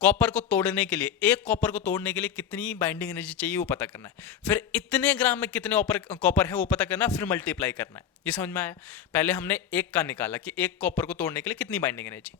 कॉपर को तोड़ने के लिए, एक कॉपर को तोड़ने के लिए कितनी बाइंडिंग एनर्जी चाहिए वो पता करना है, फिर इतने ग्राम में कितने कॉपर है वो पता करना है, फिर मल्टीप्लाई करना है। ये समझ में आया? पहले हमने एक का निकाला कि एक कॉपर को तोड़ने के लिए कितनी बाइंडिंग एनर्जी।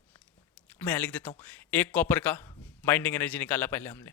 मैं यहाँ लिख देता हूँ, एक कॉपर का बाइंडिंग एनर्जी निकाला पहले हमने।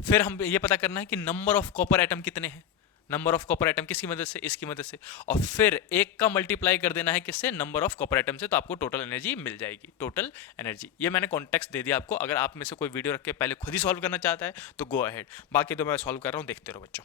फिर हम ये पता करना है कि नंबर ऑफ कॉपर एटम कितने हैं, नंबर ऑफ कॉपर एटम किसकी मदद से, इसकी मदद से। और फिर एक का मल्टीप्लाई कर देना है किससे, नंबर ऑफ कॉपर एटम से, तो आपको टोटल एनर्जी मिल जाएगी, टोटल एनर्जी। ये मैंने कॉन्टेक्स्ट दे दिया आपको। अगर आप में से कोई वीडियो रख के पहले खुद ही सॉल्व करना चाहता है तो गो अहेड, बाकी तो मैं सॉल्व कर रहा हूँ, देखते रहो बच्चों।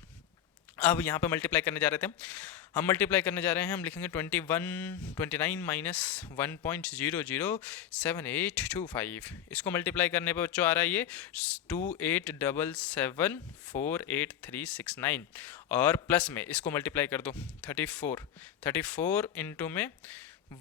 अब यहाँ पे मल्टीप्लाई करने जा रहे थे हम मल्टीप्लाई करने जा रहे हैं, हम लिखेंगे 29 माइनस 1.007825। इसको मल्टीप्लाई करने पे बच्चों आ रहा है ये 28774839, और प्लस में इसको मल्टीप्लाई कर दो 34 इंटू में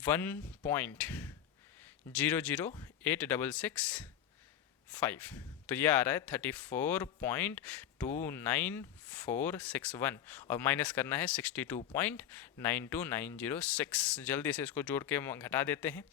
1.008665, तो ये आ रहा है 34.29461, और माइनस करना है 62.92906। जल्दी से इसको जोड़ के घटा देते हैं,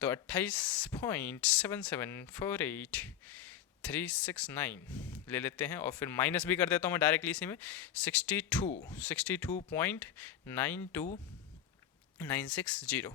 तो 28.7748 ले लेते हैं, और फिर माइनस भी कर देता हूँ मैं डायरेक्टली इसी में 62.92960।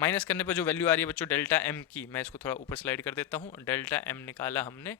माइनस करने पर जो वैल्यू आ रही है बच्चों डेल्टा एम की, मैं इसको थोड़ा ऊपर स्लाइड कर देता हूँ। डेल्टा एम निकाला हमने,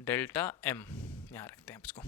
डेल्टा एम यहाँ रखते हैं इसको,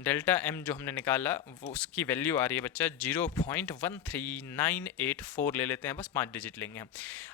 डेल्टा एम जो हमने निकाला वो उसकी वैल्यू आ रही है बच्चा 0.13984 ले लेते हैं, बस 5 डिजिट लेंगे हम।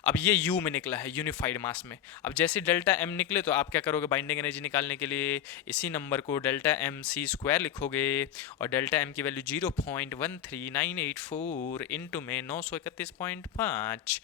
अब ये यू में निकला है, यूनिफाइड मास में। अब जैसे डेल्टा एम निकले तो आप क्या करोगे, बाइंडिंग एनर्जी निकालने के लिए इसी नंबर को डेल्टा एम सी स्क्वायर लिखोगे, और डेल्टा एम की वैल्यू 0.13984 इंटू में 931.5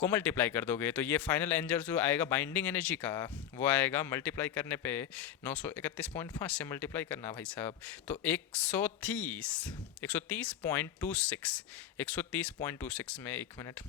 को मल्टीप्लाई कर दोगे, तो ये फाइनल आंसर जो आएगा बाइंडिंग एनर्जी का, वो आएगा मल्टीप्लाई करने पे 931.5 से मल्टीप्लाई करना भाई साहब, तो 130.26 में, एक मिनट,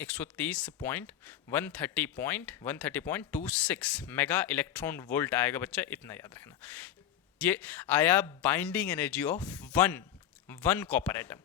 130.130.26 मेगा इलेक्ट्रॉन वोल्ट आएगा बच्चा, इतना याद रखना। ये आया binding energy of one copper atom.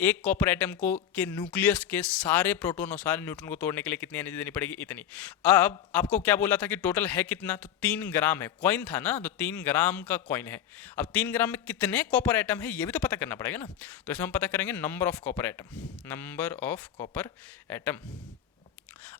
एक कॉपर एटम को के न्यूक्लियस के सारे प्रोटॉन और सारे न्यूट्रॉन को तोड़ने के लिए कितनी एनर्जी देनी पड़ेगी, इतनी। अब आपको क्या बोला था कि टोटल है कितना, तो 3 ग्राम है, कॉइन था ना, तो 3 ग्राम का कॉइन है। अब 3 ग्राम में कितने कॉपर एटम है ये भी तो पता करना पड़ेगा ना, तो इसमें हम पता करेंगे number of copper atom, number of copper atom.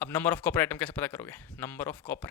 अब नंबर ऑफ कॉपर एटम कैसे पता करोगे, नंबर ऑफ कॉपर,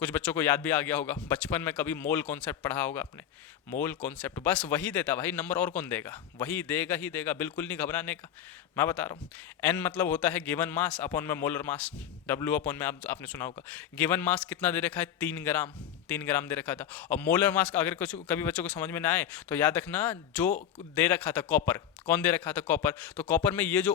कुछ बच्चों को याद भी आ गया होगा, बचपन में कभी मोल कॉन्सेप्ट पढ़ा होगा आपने। मोल कॉन्सेप्ट बस वही देता भाई, नंबर और कौन देगा, वही देगा ही देगा, बिल्कुल नहीं घबराने का, मैं बता रहा हूँ। एन मतलब होता है गिवन मास अपॉन में मोलर मास, डब्ल्यू अपॉन में आपने सुना होगा। गिवन मास कितना दे रखा है, 3 ग्राम, 3 ग्राम दे रखा था। और मोलर मास अगर कुछ कभी बच्चों को समझ में ना आए तो याद रखना, जो दे रखा था कॉपर, कौन दे रखा था, कॉपर, तो कॉपर में ये जो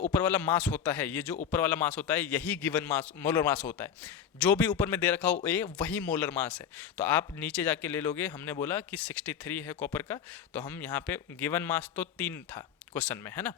ऊपर वाला मास होता है, ये जो ऊपर वाला मास होता है यही गिवन मास मोलर मास होता है। जो भी ऊपर में दे रखा हो ए वही मोलर मास है, तो आप नीचे जाके ले लोगे। हमने बोला कि 63 है कॉपर का, तो हम यहाँ पे गिवन मास तो 3 था क्वेश्चन में, है ना,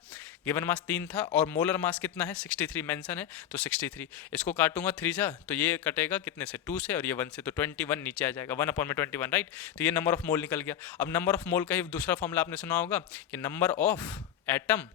गिवन मास 3 था, और मोलर मास कितना है 63 मेंशन है, तो 63 इसको काटूंगा 3 से, तो ये कटेगा कितने से, 2 से, और ये 1 से, तो 21 नीचे आ जाएगा, 1 अपॉन में 21, राइट। तो ये नंबर ऑफ मोल निकल गया। अब नंबर ऑफ मोल का ही दूसरा फॉर्मूला आपने सुना होगा कि नंबर ऑफ एटम,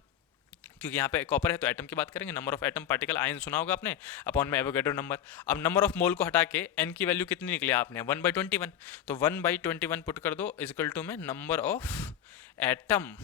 क्योंकि यहाँ पे कॉपर है तो एटम की बात करेंगे, number of atom particle ion सुना होगा आपने, अपॉन में एवोगैड्रो नंबर। अब नंबर ऑफ मोल को हटा के एन की वैल्यू कितनी निकली आपने, 1/21, तो 1/21 पुट कर दो इक्वल टू में नंबर ऑफ एटम।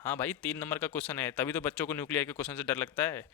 हाँ भाई 3 नंबर का क्वेश्चन है, तभी तो बच्चों को न्यूक्लियर के क्वेश्चन से डर लगता है।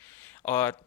और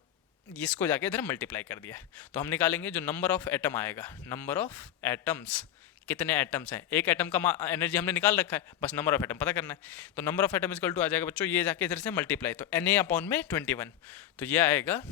इसको जाके इधर मल्टीप्लाई कर दिया, तो हम निकालेंगे जो नंबर ऑफ एटम आएगा, नंबर ऑफ एटम्स, कितने एटम्स हैं, एक एटम का एनर्जी हमने निकाल रखा है, बस नंबर ऑफ एटम पता करना है। तो number of atom equal to आ जाएगा बच्चों, ये जाके इधर से मल्टीप्लाई, तो Na अपॉन में 21, तो ये आएगा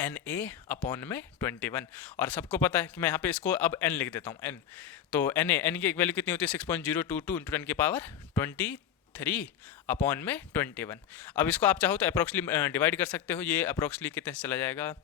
Na अपॉन में 21। और सबको पता है कि मैं यहाँ पे इसको अब n लिख देता हूँ, n, तो n की एक वैल्यू कितनी होती है 6.022 इंटू 10 की पावर 23 अपॉन में 21। अब इसको आप चाहो तो अप्रोक्सली डिवाइड कर सकते हो, ये अप्रोक्सली कितने से चला जाएगा,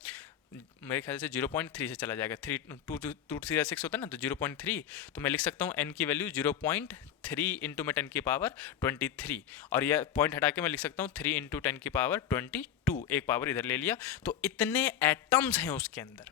मेरे ख्याल से 0.3 से चला जाएगा, 2 3 6 होता है ना, तो 0.3, तो मैं लिख सकता हूँ n की वैल्यू 0.3 इंटू में 10 की पावर 23, और यह पॉइंट हटा के मैं लिख सकता हूँ 3 इंटू 10 की पावर 22, एक पावर इधर ले लिया। तो इतने एटम्स हैं उसके अंदर,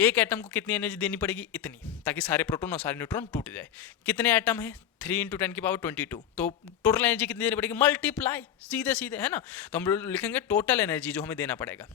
एक एटम को कितनी एनर्जी देनी पड़ेगी, इतनी, ताकि सारे प्रोटॉन और सारे न्यूट्रॉन टूट जाए। कितने एटम है, 3 × 10⁻22, तो टोटल एनर्जी कितनी देनी पड़ेगी, मल्टीप्लाई, सीधे सीधे, है ना। तो हम लोग लिखेंगे टोटल एनर्जी जो हमें देना पड़ेगा,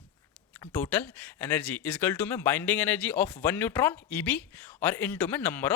total energy is equal to में binding energy of one neutron EB और इनटू में नंबर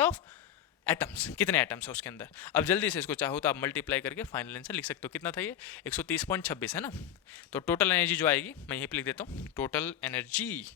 ऑफ एटम्स, कितने एटम्स है उसके अंदर। अब जल्दी से इसको चाहो तो आप मल्टीप्लाई करके फाइनल आंसर लिख सकते हो। कितना था ये, 130.26 है ना। तो टोटल एनर्जी जो आएगी, मैं यहीं पे लिख देता हूँ, टोटल एनर्जी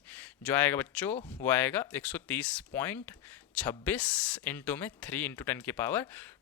जो आएगा बच्चों वो आएगा 130.26 इंटू में 3 ×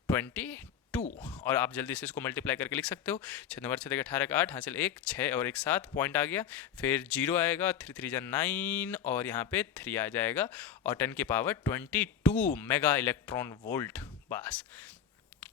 10⁻22, और आप जल्दी से इसको मल्टीप्लाई करके लिख सकते हो। 6 नंबर 6 18 का 8 हासिल 1 6 और 1 7 पॉइंट आ गया, फिर 0 आएगा, 3 3 जा 9 और यहाँ पे 3 आ जाएगा, और 10⁻22 मेगा इलेक्ट्रॉन वोल्ट। बस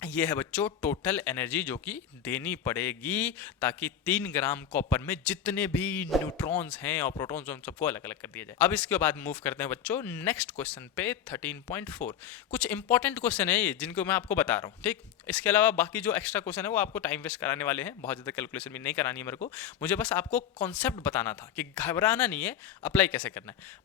ये है बच्चों टोटल एनर्जी जो कि देनी पड़ेगी, ताकि 3 ग्राम कॉपर में जितने भी न्यूट्रॉन्स हैं और प्रोटॉन्स हैं उन सबको अलग अलग कर दिया जाए। अब इसके बाद मूव करते हैं बच्चों नेक्स्ट क्वेश्चन पे 13.4। कुछ इंपॉर्टेंट क्वेश्चन है ये जिनको मैं आपको बता रहा हूँ, ठीक। इसके अलावा बाकी जो एक्स्ट्रा क्वेश्चन है वो आपको टाइम वेस्ट कराने वाले हैं, बहुत ज़्यादा कैलकुलेशन भी नहीं करानी है मेरे को, मुझे बस आपको कॉन्सेप्ट बताना था कि घबराना नहीं है, अप्लाई कैसे करना है।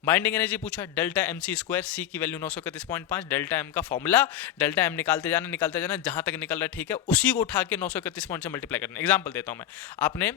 बाइंडिंग एनर्जी पूछा, Δmc², C की वैल्यू 931.5, Δm का फॉर्मूला, Δm निकालते जाना जहां तक निकल रहा है, ठीक है, उसी को उठा के 931 पॉइंट से मल्टीप्लाई करना। एग्जांपल देता हूं मैं, आपने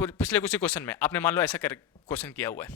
पिछले कुछ क्वेश्चन में आपने मान लो ऐसा कर क्वेश्चन किया हुआ है,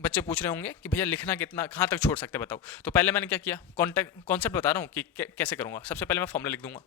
बच्चे पूछ रहे होंगे कि भैया लिखना कितना कहाँ तक छोड़ सकते हैं बताओ। तो पहले मैंने क्या किया, कॉन्सेप्ट बता रहा हूँ कि कैसे करूँगा। सबसे पहले मैं फॉर्मूला लिख दूंगा,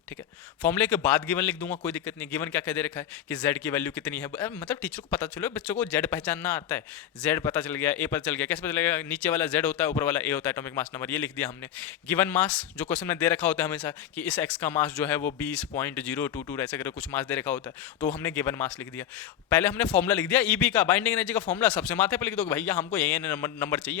ठीक है, फॉर्मूले के बाद गिवन लिख दूंगा, कोई दिक्कत नहीं। गिवन क्या कह दे रखा है कि z की वैल्यू कितनी है, मतलब टीचर को पता चलो, बच्चों को z पहचानना आता है, z पता चल गया, a पता चल गया, कैसे पता चलेगा, नीचे वाला z होता है, ऊपर वाला a होता है, एटॉमिक मास नंबर, ये लिख दिया हमने। गिवन मास जो क्वेश्चन में दे रखा होता है हमेशा कि इस x का मास जो है वो 20.022 ऐसे करके कुछ मास दे रखा होता है, तो हमने गिवन मास लिख दिया। पहले हमने फॉर्मूला लिख दिया EB का, बाइंडिंग एनर्जी का फॉर्मूला सबसे माथे पर लिख दो भैया हमको यही नंबर चाहिए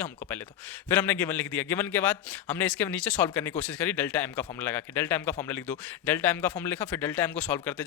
हमको पहले तो। फिर हमने गिवन लिख दिया, गिवन के बाद हमने इसके नीचे सॉल्व करने की कोशिश करी, Δm का फॉर्मूला लगा के, Δm का फॉर्मूला लिख दो, Δm का फॉर्मूला फिर Δm को सॉल्व करते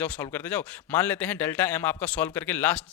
जाओ। मान लेते हैं Δm आपका सॉल्व करके लास्ट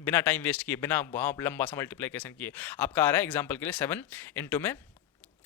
बिना टाइम वेस्ट किए, बिना वहाँ लंबा सा मल्टीप्लिकेशन किए आपका आ रहा है एग्जांपल के लिए 7 इंटू में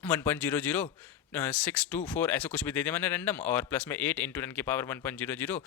1.00624 ऐसे कुछ भी दे दिया मैंने रैंडम, और प्लस में 8 इंटू 10⁻1.00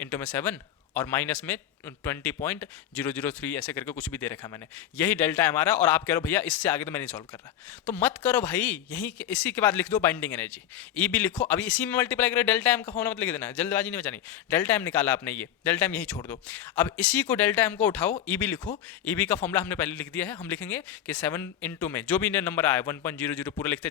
इंटू में 7 और माइनस में 20.003 ऐसे करके कुछ भी दे रखा मैंने, यही Δm आ रहा है। और आप कह रहे हो भैया इससे आगे तो मैं नहीं सॉल्व कर रहा, तो मत करो भाई, यही इसी के बाद लिख दो बाइंडिंग एनर्जी EB लिखो, अभी इसी में मल्टीप्लाई करो, Δm का फॉर्मूला मत लिख देना, जल्दबाजी नहीं बचानी। Δm निकाला आपने, ये Δm यही छोड़ दो, अब इसी को Δm को उठाओ, EB लिखो, EB का फॉर्मूला हमने पहले लिख दिया है, हम लिखेंगे कि 7 इंटू में जो भी नंबर आया 1.00 पूरा लिखते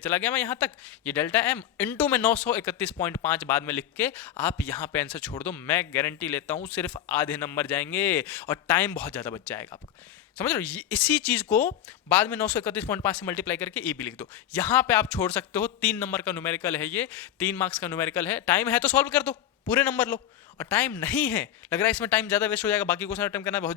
चला गया मैं यहाँ तक, ये Δm इंटू में 931.5 बाद में लिख के आप यहाँ पे आंसर छोड़ दो, मैं गारंटी लेता हूँ सिर्फ आधे नंबर जाएंगे और टाइम बहुत ज्यादा बच जाएगा आपका, समझ रहे हो। इसी चीज को बाद में 931.5 से मल्टीप्लाई करके EB लिख दो, यहां पे आप छोड़ सकते हो। 3 नंबर का न्यूमेरिकल है, ये 3 मार्क्स का न्यूमेरिकल है, टाइम है तो सॉल्व कर दो, पूरे नंबर लो, और टाइम नहीं है, लग रहा है इसमें टाइम ज्यादा वेस्ट हो जाएगा, बाकी क्वेश्चन अटेम्प्ट करना बहुत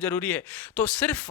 जरूरी है, तो सिर्फ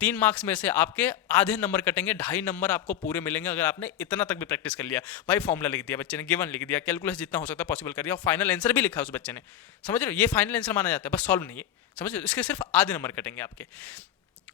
3 मार्क्स में से आपके आधे नंबर कटेंगे, 2.5 नंबर आपको पूरे मिलेंगे अगर आपने इतना तक भी प्रैक्टिस कर लिया। भाई फॉर्मूला लिख दिया बच्चे ने, गिवन लिख दिया, कैलकुलस जितना हो सकता है पॉसिबल कर दिया, और फाइनल आंसर भी लिखा उस बच्चे ने, समझ रहे हो, ये फाइनल आंसर माना जाता है, बस सॉल्व नहीं है, समझ रहे हो, इसके सिर्फ आधे नंबर कटेंगे आपके।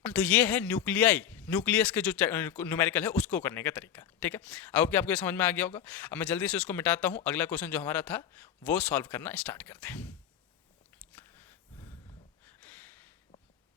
तो ये है न्यूक्लियस के जो न्यूमेरिकल है उसको करने का तरीका, ठीक है। अब कि आपको ये समझ में आ गया होगा। अब मैं जल्दी से उसको मिटाता हूं, अगला क्वेश्चन जो हमारा था वो सॉल्व करना स्टार्ट करते हैं।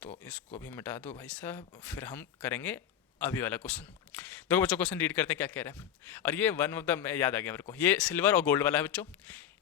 तो इसको भी मिटा दो भाई साहब, फिर हम करेंगे अभी वाला क्वेश्चन। देखो बच्चों क्वेश्चन रीड करते हैं क्या कह रहे हैं, और ये वन ऑफ द याद आ गया मेरे को, ये सिल्वर और गोल्ड वाला है बच्चों।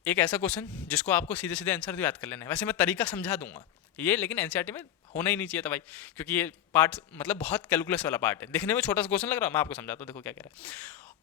एक ऐसा क्वेश्चन जिसको आपको सीधे सीधे आंसर तो याद कर लेना है, वैसे मैं तरीका समझा दूंगा ये, लेकिन एनसीईआरटी में होना ही नहीं चाहिए था भाई, क्योंकि ये पार्ट मतलब बहुत कैलकुलस वाला पार्ट है, दिखने में छोटा सा क्वेश्चन लग रहा है, मैं आपको समझाता हूँ। देखो क्या कह रहा है,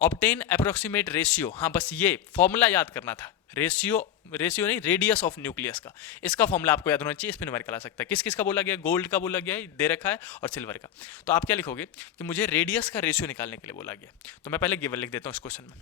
ऑब्टेन अप्रोक्सीमेट रेशियो, हाँ बस ये फॉर्मूला याद करना था, रेशियो नहीं, रेडियस ऑफ न्यूक्लियस का, इसका फॉर्मूला आपको याद होना चाहिए, इस पे न्यूमेरिकल आ सकता है। किस किस का बोला गया, गोल्ड का बोला गया है, दे रखा है, और सिल्वर का। तो आप क्या लिखोगे कि मुझे रेडियस का रेशियो निकालने के लिए बोला गया, तो मैं पहले गिवन लिख देता हूँ इस क्वेश्चन में,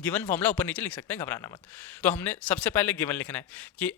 गिवन फॉर्मूला ऊपर नीचे लिख सकते हैं, घबराना मत। तो हमने सबसे पहले गिवन लिखना है कि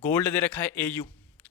गोल्ड दे रखा है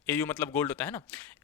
AU मतलब गोल्ड होता है ना,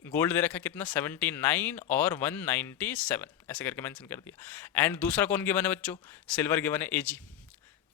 गोल्ड दे रखा है कितना 79 और 197 ऐसे करके मेंशन कर दिया। एंड दूसरा कौन गिवन है बच्चों, सिल्वर गिवन है AG।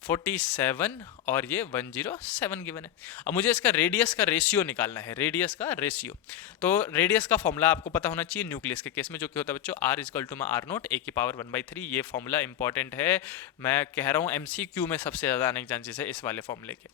47 और ये 107 गिवन है। अब मुझे इसका रेडियस का रेशियो निकालना है, रेडियस का रेशियो। तो रेडियस का फॉर्मूला आपको पता होना चाहिए न्यूक्लियस के केस में, जो कि होता है बच्चों R is equal to R naught A की पावर 1/3। ये फॉर्मूला इंपॉर्टेंट है, मैं कह रहा हूँ एमसीक्यू में सबसे ज़्यादा आने के चांसेस है इस वाले फॉर्मूले के।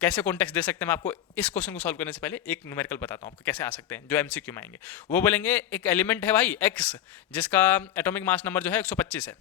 कैसे कॉन्टेक्स्ट दे सकते हैं, मैं आपको इस क्वेश्चन को सॉल्व करने से पहले एक न्यूमेरिकल बताता हूँ आपको कैसे आ सकते हैं जो एमसीक्यू में आएंगे। वो बोलेंगे एक एलिमेंट है भाई एक्स, जिसका एटॉमिक मास नंबर जो है 125 है,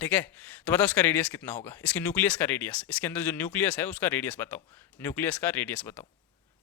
ठीक है। तो बताओ उसका रेडियस कितना होगा, इसके न्यूक्लियस का रेडियस, इसके अंदर जो न्यूक्लियस है उसका रेडियस बताओ, न्यूक्लियस का रेडियस बताओ।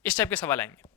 इस टाइप के सवाल आएंगे।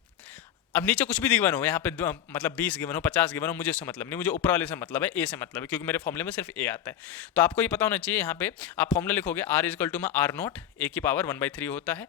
अब नीचे कुछ भी गिवन हो, यहाँ पे मतलब 20 गिवन हो, 50 गिवन हो, मुझे उससे मतलब नहीं, मुझे ऊपर वाले से मतलब है, ए से मतलब है, क्योंकि मेरे फॉर्मूले में सिर्फ ए आता है। तो आपको ये पता होना चाहिए, यहाँ पे आप फॉर्मूला लिखोगे R is equal to R naught A की पावर 1/3 होता है,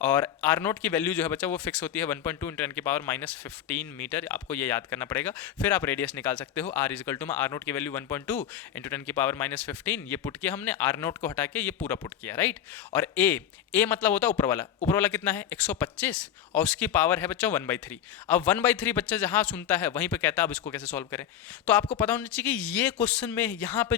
और आर नोट की वैल्यू जो है बच्चा वो फिक्स होती है 1.2 इंटू 10 की पावर -15 मीटर, आपको ये याद करना पड़ेगा। फिर आप रेडियस निकाल सकते हो, R is equal to R naught की वैल्यू 1.2 इंटू 10 की पावर -15, ये पुट किया हमने, आर नोट को हटा के ये पूरा पुट किया, राइट। और ए मतलब होता है ऊपर वाला, ऊपर वाला कितना है 125, और उसकी पावर है बच्चा 1/3। अब 1/3 बच्चा जहां सुनता है वहीं पे कहता है अब इसको कैसे सॉल्व करें। तो आपको पता होना चाहिए कि ये क्वेश्चन में यहाँ पे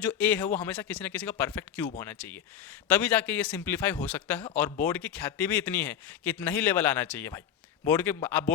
जो ए है वो हमेशा किसी ना किसी का परफेक्ट क्यूब होना चाहिए, तभी जाके ये सिंप्लीफाई हो सकता है। और बोर्ड की ख्याति भी इतनी है कि इतना ही लेवल आना चाहिए भाई। बोर्ड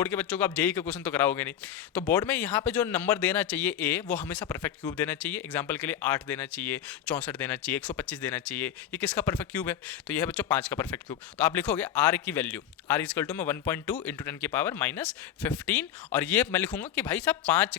के बच्चों को आप जेई के क्वेश्चन तो कराओगे नहीं, तो बोर्ड में यहाँ पे जो नंबर देना चाहिए ए, वो हमेशा परफेक्ट क्यूब देना चाहिए। एग्जांपल के लिए 8 देना चाहिए, 64 देना चाहिए, 125 देना चाहिए। ये किसका परफेक्ट क्यूब है, तो ये है बच्चों 5 का परफेक्ट क्यूब। तो आप लिखोगे आर की वैल्यू, आर इजकल टू में 1.2 इंटू 10 की पावर -15, और ये मैं लिखूंगा कि भाई साहब 5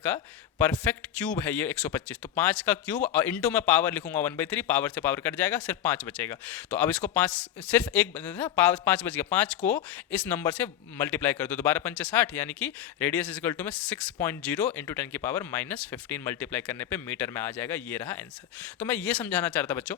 का परफेक्ट क्यूब है ये 125, तो 5 का क्यूब, और इंटू में पावर लिखूंगा 1/3, पावर से पावर कट जाएगा, सिर्फ 5 बचेगा। तो अब इसको 5, सिर्फ एक 5 बच गया, 5 को इस नंबर से मल्टीप्लाई कर दो, तो 12 पंचे 60, यानी कि रेडियस इक्वल टू में 6.0 इंटू 10 की पावर -15 मल्टीप्लाई करने पे मीटर में आ जाएगा। ये रहा आंसर। तो मैं ये समझाना चाहता बच्चों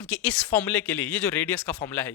कि इस फॉर्मूले के लिए, ये जो रेडियस का फॉर्मूला है,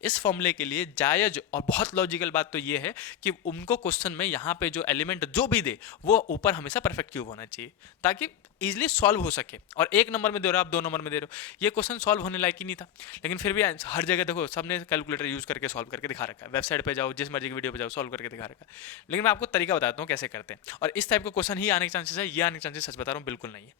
इस फॉर्मूले के लिए जायज और बहुत लॉजिकल बात तो ये है कि उनको क्वेश्चन में यहाँ पे जो एलिमेंट जो भी दे वो ऊपर हमेशा परफेक्ट क्यूब होना चाहिए, ताकि इजीली सॉल्व हो सके। और 1 नंबर में दे रहे हो आप, 2 नंबर में दे रहे हो, ये क्वेश्चन सॉल्व होने लायक ही नहीं था। लेकिन फिर भी हर जगह देखो सबने कैलकुलेटर यूज करके सॉल्व करके दिखा रखा है, वेबसाइट पे जाओ, जिस मर्जी की वीडियो पे जाओ, सॉल्व करके दिखा रखा है। लेकिन मैं आपको तरीका बताता हूँ कैसे करते हैं, और इस टाइप का क्वेश्चन ही आने के चांसेस है, ये आने के चांसेस सच बता रहा हूँ बिल्कुल नहीं है।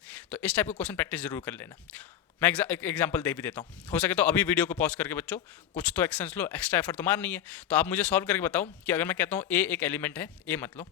तो इस टाइप का क्वेश्चन प्रैक्टिस जरूर कर लेना। मैं एग्जाम्पल दे भी देता हूँ, हो सके तो अभी वीडियो को पॉज करके बच्चों कुछ तो एक्शंस लो, एक्स्ट्रा एफर्ट तो मारनी है। तो आप मुझे सॉल्व करके बताओ कि अगर मैं कहता हूँ ए एक एलिमेंट है, ए मतलब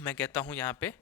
मैं कहता हूँ यहाँ पे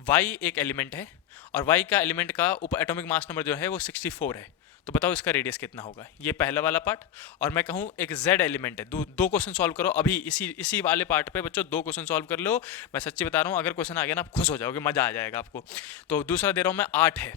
वाई एक एलिमेंट है, और वाई का एलिमेंट का एटॉमिक मास नंबर जो है वो 64 है, तो बताओ इसका रेडियस कितना होगा। ये पहला वाला पार्ट। और मैं कहूँ एक जेड एलिमेंट है, दो क्वेश्चन सॉल्व करो अभी इसी वाले पार्ट पे बच्चों, 2 क्वेश्चन सॉल्व कर लो। मैं सच्ची बता रहा हूँ, अगर क्वेश्चन आ गया ना आप खुश हो जाओगे, मजा आ जाएगा आपको। तो दूसरा दे रहा हूँ मैं 8 है,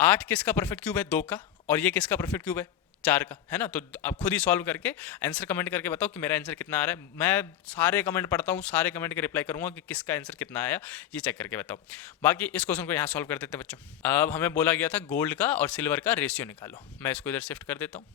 8 किसका परफेक्ट क्यूब है, 2 का, और ये किसका परफेक्ट क्यूब है, 4 का, है ना। तो आप खुद ही सॉल्व करके आंसर कमेंट करके बताओ कि मेरा आंसर कितना आ रहा है। मैं सारे कमेंट पढ़ता हूँ, सारे कमेंट के रिप्लाई करूंगा कि किसका आंसर कितना आया, ये चेक करके बताओ। बाकी इस क्वेश्चन को यहाँ सॉल्व कर देते हैं बच्चों। अब हमें बोला गया था गोल्ड का और सिल्वर का रेशियो निकालो, मैं इसको इधर शिफ्ट कर देता हूँ।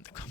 देखो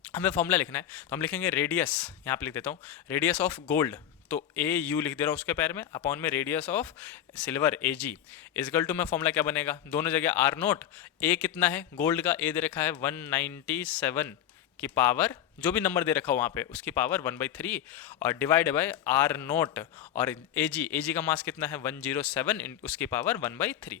हमें फॉर्मूला लिखना है, तो हम लिखेंगे रेडियस, यहाँ पे लिख देता हूँ रेडियस ऑफ गोल्ड, तो ए यू लिख दे रहा हूँ उसके पैर में, अपॉन में radius of silver A G equal to में फॉर्मूला क्या बनेगा, दोनों जगह आर नोट, ए कितना है गोल्ड का, ए दे रखा है 197 की पावर, जो भी नंबर दे रखा हो वहाँ पे उसकी पावर 1/3, और डिवाइड बाय आर नोट, और ए जी का मास कितना है 107, उसकी पावर 1/3।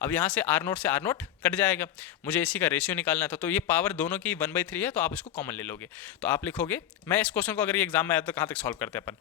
अब यहाँ से आर नोट कट जाएगा, मुझे इसी का रेशियो निकालना था, तो ये पावर दोनों की 1/3 है, तो आप इसको कॉमन ले लोगे। तो आप लिखोगे, मैं इस क्वेश्चन को अगर ये एग्जाम में आया तो कहाँ तक सॉल्व करते अपन,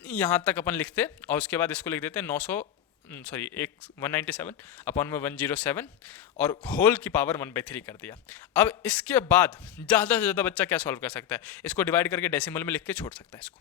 यहाँ तक अपन लिखते, और उसके बाद इसको लिख देते 197 अपॉन में 107, और होल की पावर 1/3 कर दिया। अब इसके बाद ज़्यादा से ज़्यादा बच्चा क्या सॉल्व कर सकता है, इसको डिवाइड करके डेसिमल में लिख के छोड़ सकता है, इसको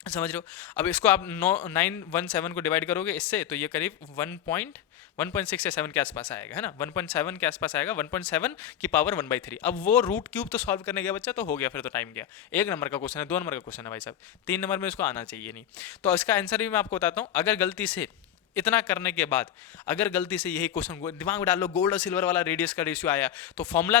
समझ रहे हो। अब इसको आप 917 को डिवाइड करोगे इससे, तो ये करीब 1.6 या 7 के आसपास आएगा, है ना, 1.7 के आसपास आएगा, 1.7 की पावर 1/3। अब वो रूट क्यूब तो सॉल्व करने गया बच्चा, तो हो गया, फिर तो टाइम गया। 1 नंबर का क्वेश्चन है, 2 नंबर का क्वेश्चन है भाई साहब, 3 नंबर में इसको आना चाहिए नहीं। तो इसका आंसर भी मैं आपको बताता हूँ। अगर गलती से इतना करने के बाद अगर गलती से यही क्वेश्चन दिमाग में डाल लो, गोल्ड और सिल्वर वाला रेडियस का रेशियो आया, तो फॉर्मूला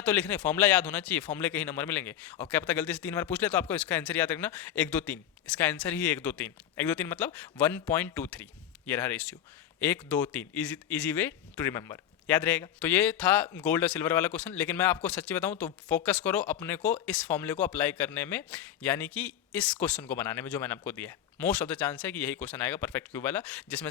तो लिखने, फॉर्मूला याद होना चाहिए, फॉर्मूले के ही नंबर मिलेंगे। और क्या पता गलती से 3 बार पूछ ले, तो आपको इसका आंसर याद रखना 1 2 3, इसका आंसर ही 1 2 3, 1 2 3 मतलब 1.23, ये रहा ratio 1 2 3, easy way to remember. याद रहेगा। तो ये था गोल्ड और सिल्वर वाला क्वेश्चन, लेकिन मैं आपको सच्ची बताऊं तो फोकस करो अपने को इस फॉर्मूले को अप्लाई करने में, यानी कि इस क्वेश्चन को बनाने में जो मैंने आपको दिया है। मोस्ट ऑफ द चांस है कि यही क्वेश्चन आएगा परफेक्ट क्यूब वाला, जिसमें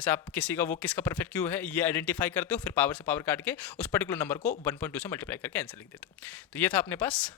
से आप किसी का वो किसका परफेक्ट क्यूब है ये आइडेंटिफाई करते हो, फिर पावर से पावर काट के उस पर्टिकुलर नंबर को 1.2 से मल्टीप्लाई करके आंसर लिख देते हो। तो ये था अपने पास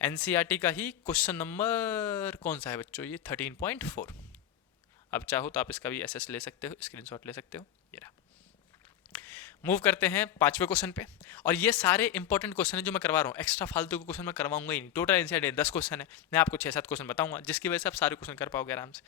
एनसीईआरटी का ही क्वेश्चन नंबर कौन सा है बच्चों, ये 13.4। अब चाहो तो आप इसका भी एसएस ले सकते हो, स्क्रीनशॉट ले सकते हो। ये रहा। मूव करते हैं 5वें क्वेश्चन पे, और ये सारे इंपॉर्टेंट क्वेश्चन है जो मैं करवा रहा हूँ, एक्स्ट्रा फालतू के क्वेश्चन मैं करवाऊंगा ही नहीं। टोटल एनसीईआरटी 10 क्वेश्चन है, मैं आपको 6-7 क्वेश्चन बताऊंगा, जिसकी वजह से आप सारे क्वेश्चन कर पाओगे आराम से।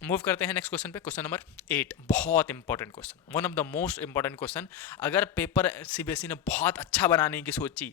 मूव करते हैं नेक्स्ट क्वेश्चन पे, क्वेश्चन नंबर 8। बहुत important question, one of the most important question. अगर पेपर सीबीएसई ने बहुत अच्छा बनाने की सोची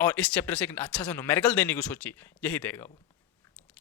और इस चैप्टर से एक अच्छा सा न्यूमेरिकल देने की सोची, यही देगा वो।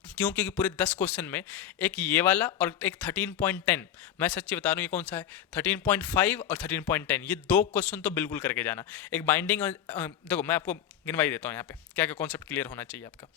क्यों? क्योंकि पूरे 10 क्वेश्चन में एक ये वाला और एक 13.10, मैं सच्ची बता रहा हूँ ये कौन सा है, 13.5 और 13.10, ये 2 क्वेश्चन तो बिल्कुल करके जाना। एक बाइंडिंग, देखो मैं आपको गिनवाई देता हूँ यहाँ पे क्या क्या कॉन्सेप्ट क्लियर होना चाहिए आपका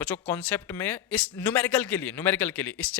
बच्चों। कॉन्सेप्ट में इस न्यूमेरिकल के लिए इस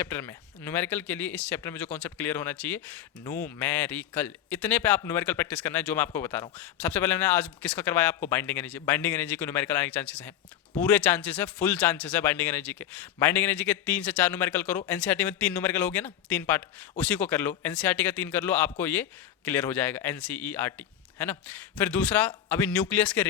चैप्टर में जो कॉन्सेप्ट क्लियर होना चाहिए, न्यूमेरिकल, इतने पे आप न्यूमेरिकल प्रैक्टिस करना है जो मैं आपको बता रहा हूँ। सबसे पहले मैंने आज किसका करवाया आपको, बाइंडिंग एनर्जी। बाइंडिंग एनर्जी को न्यूमेरिकल आने के चांसेस हैं, पूरे चांसेस है, फुल चांसेस है बाइंडिंग एनर्जी के। बाइंडिंग एनर्जी के 3 से 4 न्यूमेरिकल करो, एनसीईआरटी में 3 न्यूमेरिकल हो गया ना, 3 पार्ट, उसी को कर लो। एनसीईआरटी का 3 कर लो, आपको ये क्लियर हो जाएगा, एनसीईआरटी, है ना। फिर दूसरा, अभी न्यूक्लियस के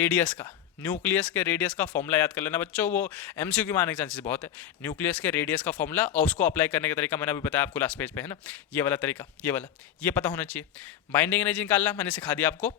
रेडियस का फॉर्मूला याद कर लेना बच्चों, वो एमसीक्यू में आने के चांसेस बहुत है। न्यूक्लियस के रेडियस का फॉर्मूला और उसको अप्लाई करने का तरीका मैंने अभी बताया आपको लास्ट पेज पे, है ना। ये वाला तरीका, ये पता होना चाहिए। बाइंडिंग एनर्जी निकालना मैंने सिखा दिया आपको,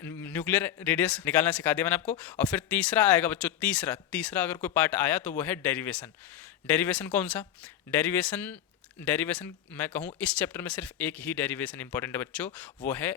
न्यूक्लियर रेडियस निकालना सिखा दिया मैंने आपको। और फिर तीसरा आएगा बच्चों, तीसरा अगर कोई पार्ट आया तो वो है डेरिवेशन कौन सा, डेरिवेशन मैं कहूँ इस चैप्टर में सिर्फ एक ही डेरिवेशन इंपॉर्टेंट है बच्चों, वो है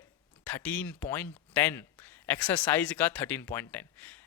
13.10, एक्सरसाइज का 13.10।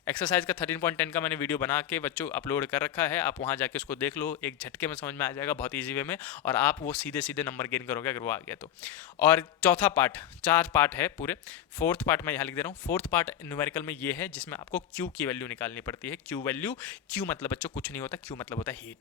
एक्सरसाइज का 13.10 का मैंने वीडियो बना के बच्चों अपलोड कर रखा है, आप वहाँ जाके उसको देख लो, एक झटके में समझ में आ जाएगा, बहुत इजी वे में, और आप वो सीधे सीधे नंबर गेन करोगे अगर वो आ गया तो। और चौथा पार्ट, 4 पार्ट है पूरे, 4th पार्ट मैं यहाँ लिख दे रहा हूँ। 4th पार्ट न्यूमेरिकल में ये है जिसमें आपको क्यू की वैल्यू निकालनी पड़ती है। क्यू मतलब बच्चों कुछ नहीं होता, क्यू मतलब होता है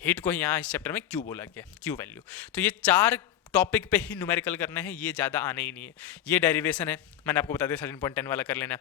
हीट को यहाँ इस चैप्टर में क्यू बोला गया, क्यू वैल्यू। तो ये 4 टॉपिक पे ही न्यूमेरिकल करना है, ये ज़्यादा आने ही नहीं है। ये डेरिवेशन है, मैंने आपको बता दिया, 13.10 वाला कर लेना।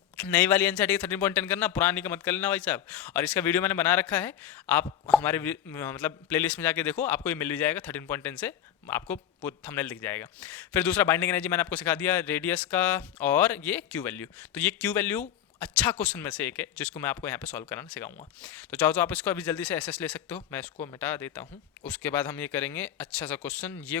नई वाली एनसीईआरटी 13.10 करना, पुरानी का मत कर लेना भाई साहब। और इसका वीडियो मैंने बना रखा है, आप हमारे मतलब प्लेलिस्ट में जाके देखो, आपको ये मिल जाएगा 13.10 से, आपको वो थंबनेल दिख जाएगा। फिर दूसरा बाइंडिंग एनर्जी मैंने आपको सिखा दिया, रेडियस का, और ये क्यू वैल्यू। तो ये क्यू वैल्यू अच्छा क्वेश्चन में से एक है जिसको मैं आपको यहाँ पे सॉल्व कराना सिखाऊंगा। तो चाहो तो आप इसको अभी जल्दी से एसएस ले सकते हो, मैं इसको मिटा देता हूँ। उसके बाद हम ये करेंगे अच्छा सा क्वेश्चन, ये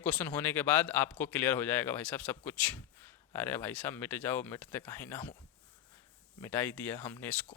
क्वेश्चन होने के बाद आपको क्लियर हो जाएगा भाई साहब सब कुछ। अरे भाई साहब मिट जाओ, मिटते कहीं ना हो, मिटा ही दिया हमने इसको।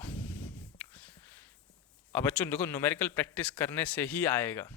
अब बच्चों देखो, न्यूमेरिकल प्रैक्टिस करने से ही आएगा।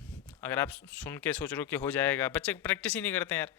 अगर आप सुन के सोच रहे हो कि हो जाएगा, बच्चे प्रैक्टिस ही नहीं करते हैं यार,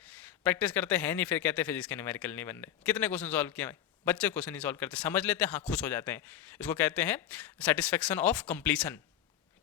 प्रैक्टिस करते हैं नहीं, फिर कहते हैं फिजिक्स के न्यूमेरिकल नहीं बन रहे। कितने क्वेश्चन सॉल्व किए भाई, बच्चे क्वेश्चन नहीं सॉल्व करते, समझ लेते हैं, हाँ खुश हो जाते हैं। इसको कहते हैं सेटिस्फेक्शन ऑफ कंप्लीशन,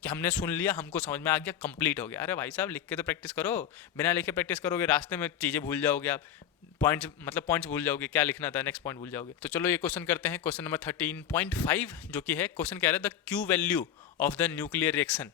कि हमने सुन लिया, हमको समझ में आ गया, कंप्लीट हो गया। अरे भाई साहब लिख के तो प्रैक्टिस करो, बिना लिखे प्रैक्टिस करोगे रास्ते में चीज़ें भूल जाओगे आप, पॉइंट्स भूल जाओगे, क्या लिखना था, नेक्स्ट पॉइंट भूल जाओगे। तो चलो ये क्वेश्चन करते हैं, क्वेश्चन नंबर 13.5, जो कि है क्वेश्चन कह रहा है the Q value of the nuclear reaction.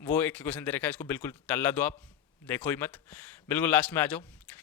वो एक क्वेश्चन दे रखा है, इसको बिल्कुल टल्ला दो आप, देखो ही मत, बिल्कुल लास्ट में आ जाओ।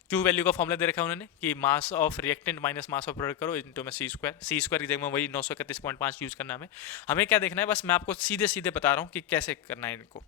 क्यू वैल्यू का फॉर्मूला दे रखा है उन्होंने कि mass of reactant minus mass of product करो इनटू में सी स्क्वायर की जगह में वही 931.5 यूज करना है हमें क्या देखना है, बस मैं आपको सीधे सीधे बता रहा हूँ कि कैसे करना है इनको।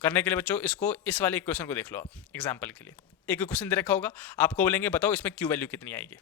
करने के लिए बच्चों इसको, इस वाले इक्वेशन को देख लो आप एग्जाम्पल के लिए। एक क्वेश्चन दे रखा होगा, आपको बोलेंगे बताओ इसमें क्यू वैल्यू कितनी आएगी,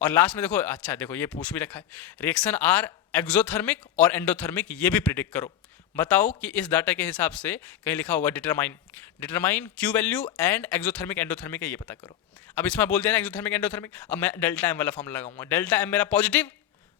और लास्ट में देखो, अच्छा देखो ये पूछ भी रखा है, रिएक्शन आर एक्सोथर्मिक और एंडोथर्मिक, ये भी प्रिडिक्ट करो। बताओ कि इस डाटा के हिसाब से कहीं लिखा होगा determine Q value and exothermic endothermic है, ये पता करो। अब इसमें बोल दिया ना एक्सोथर्मिक एंडोथर्मिक, अब मैं डेल्टा एम वाला फॉर्मूला लगाऊंगा, डेल्टा एम मेरा पॉजिटिव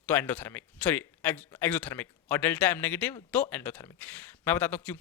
तो एक्सोथर्मिक, और डेल्टा एम नेगेटिव तो एंडोथर्मिक। मैं बताता हूँ क्यों।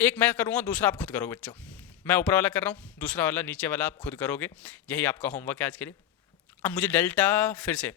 एक मैं करूँगा, दूसरा आप खुद करोगे बच्चों। मैं ऊपर वाला कर रहा हूँ, दूसरा वाला नीचे वाला आप खुद करोगे, यही आपका होमवर्क है आज के लिए। अब मुझे डेल्टा, फिर से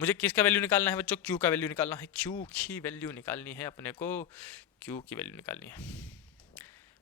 मुझे किसका वैल्यू निकालना है बच्चों, क्यू का वैल्यू निकालना है, क्यू की वैल्यू निकालनी है अपने को, क्यू की वैल्यू निकालनी है।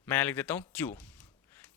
मैं यहाँ लिख देता हूँ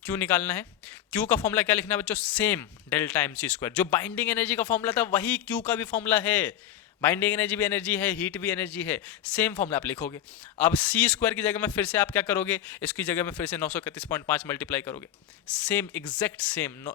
क्यू निकालना है। क्यू का फॉर्मूला क्या लिखना है बच्चों, same delta M C square, जो बाइंडिंग एनर्जी का फॉर्मूला था वही क्यू का भी फॉर्मूला है। बाइंडिंग एनर्जी भी एनर्जी है, हीट भी एनर्जी है, सेम फॉर्मूला आप लिखोगे। अब सी स्क्वायर की जगह में फिर से आप क्या करोगे, इसकी जगह में फिर से 931.5 मल्टीप्लाई करोगे, सेम एग्जैक्ट सेम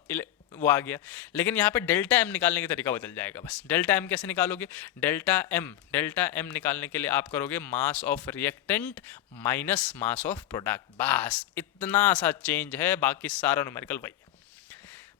वो आ गया। लेकिन यहाँ पे डेल्टा एम निकालने का तरीका बदल जाएगा बस। डेल्टा एम कैसे निकालोगे? डेल्टा एम निकालने के लिए आप करोगे mass of reactant minus mass of product, बस इतना सा चेंज है, बाकी सारा न्यूमेरिकल वही है।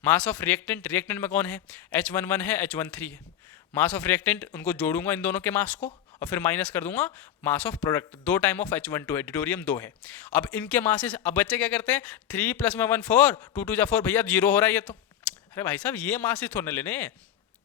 मास ऑफ रिएक्टेंट, रिएक्टेंट में कौन है? H11 है, H13 है। मास ऑफ रिएक्टेंट, उनको जोड़ूंगा इन दोनों के मास को और फिर माइनस कर दूंगा mass of product. 2 time of H12 है, ड्यूटेरियम 2 है। अब इनके मासेस, अब बच्चे क्या करते हैं, 3 + 1 4, 2 2 4, भैया 0 हो रहा है ये तो। अरे भाई साहब ये मास ही थोड़े लेने हैं,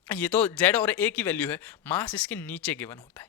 ये तो Z और A की वैल्यू है, मास इसके नीचे गिवन होता है।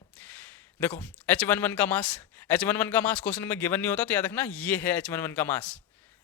देखो H11 का मास, H11 का मास क्वेश्चन में गिवन नहीं होता, तो याद रखना ये है H11 का मास।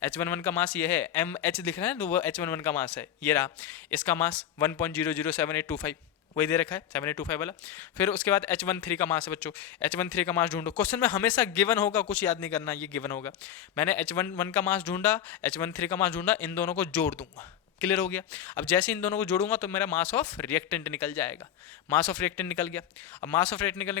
H11 का मास ये है, MH दिख रहा है तो वो H11 का मास है, ये रहा। इसका मास 1.007825 वही दे रखा है, 7825 वाला। फिर उसके बाद H13 का मास है बच्चों, H13 का मास ढूंढो। क्वेश्चन में हमेशा गिवन होगा, कुछ याद नहीं करना, ये गिवन होगा। मैंने H11 का मास ढूंढा, H13 का मास ढूंढा, इन दोनों को जोड़ दूंगा, क्लियर हो गया। अब जैसे इन दोनों को जोड़ूंगा तो मेरा मास ऑफ रिएक्टेंट निकल जाएगा। मास ऑफ रिएक्टेंट निकल गया। अब मास ऑफ रिएक्टेंट निकलने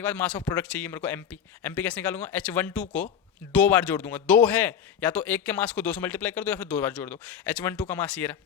के बाद मास ऑफ प्रोडक्ट चाहिए मेरे को, एमपी कैसे निकालूंगा? H12 को 2 बार जोड़ दूंगा, 2 है, या तो एक के मास को 2 से मल्टीप्लाई कर दो या फिर 2 बार जोड़ दो। H12 का मास ये रहा,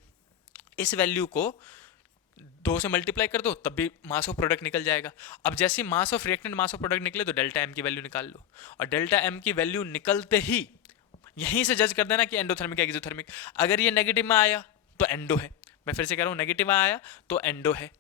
इस वैल्यू को 2 से मल्टीप्लाई कर दो, तब भी मास ऑफ प्रोडक्ट निकल जाएगा। अब जैसे mass of reactant mass of product निकले तो डेल्टा एम की वैल्यू निकाल लो, और डेल्टा एम की वैल्यू निकलते ही यहीं से जज कर देना कि एंडोथर्मिक है एक्सोथर्मिक। अगर ये नेगेटिव में आया तो एंडो है, मैं फिर से कह रहा हूँ, नेगेटिव में आया तो एंडो है,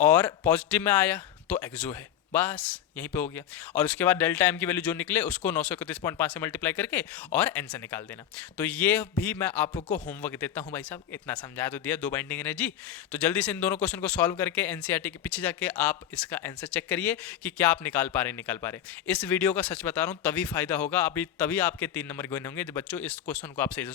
और पॉजिटिव में आया तो एक्सो है, बस यहीं पे हो गया। और उसके बाद डेल्टा एम की वैल्यू जो निकले उसको 931.5 से मल्टीप्लाई करके और एन से निकाल देना। तो ये भी मैं आपको होमवर्क देता हूँ भाई साहब, इतना समझा तो दिया, 2 बाइंडिंग एनर्जी। तो जल्दी से इन दोनों क्वेश्चन को सॉल्व करके एनसीईआरटी के पीछे जाके आप इसका आंसर चेक करिए कि क्या आप निकाल पा रहे। इस वीडियो का सच बता रहा हूँ तभी फायदा होगा, अभी तभी आपके 3 नंबर गिवन होंगे जब बच्चों इस क्वेश्चन को आप सही से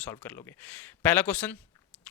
सॉल्व कर लोगे। पहला क्वेश्चन,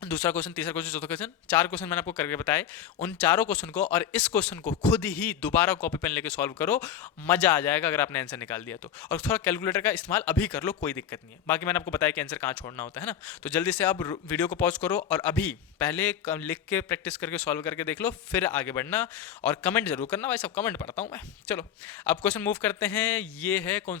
दूसरा क्वेश्चन, तीसरा क्वेश्चन, चौथा क्वेश्चन, 4 क्वेश्चन मैंने आपको करके बताए। उन चारों क्वेश्चन को और इस क्वेश्चन को खुद ही दोबारा कॉपी पेन लेके सॉल्व करो, मजा आ जाएगा अगर आपने आंसर निकाल दिया तो। और थोड़ा कैलकुलेटर का इस्तेमाल अभी कर लो, कोई दिक्कत नहीं है। बाकी मैंने आपको बताया कि आंसर कहाँ छोड़ना होता है ना। तो जल्दी से आप वीडियो को पॉज करो और अभी पहले लिख के प्रैक्टिस करके सॉल्व करके देख लो, फिर आगे बढ़ना, और कमेंट जरूर करना भाई, सब कमेंट पढ़ता हूँ मैं। चलो अब क्वेश्चन मूव करते हैं। ये है कौन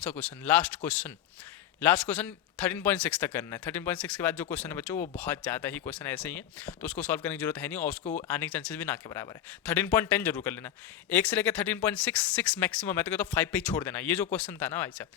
सा क्वेश्चन? लास्ट क्वेश्चन 13.6 तक करना है। 13.6 के बाद जो क्वेश्चन है बच्चों वो बहुत ज़्यादा ही क्वेश्चन ऐसे ही हैं, तो उसको सॉल्व करने की जरूरत है नहीं, और उसको आने के चांसेस भी ना के बराबर है। 13.10 जरूर कर लेना, 1 से लेकर 13.66 मैक्सिमम है, तो कहता हूँ 5 पे ही छोड़ देना। ये जो क्वेश्चन था ना भाई साहब,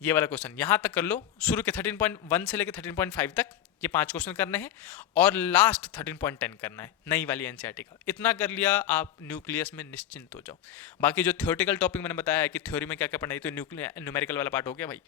ये वाला क्वेश्चन यहाँ तक कर लो, शुरू के 13.1 से लेकर 13.5 तक ये 5 क्वेश्चन करने हैं, और लास्ट 13.10 करना है नई वाली एनसीईआरटी का। इतना कर लिया आप न्यूक्लियस में निश्चिंत हो जाओ। बाकी जो थ्योरेटिकल टॉपिक मैंने बताया है कि थ्योरी में क्या क्या पढ़ना है, तो न्यूमेरिकल वाला पार्ट हो गया भाई।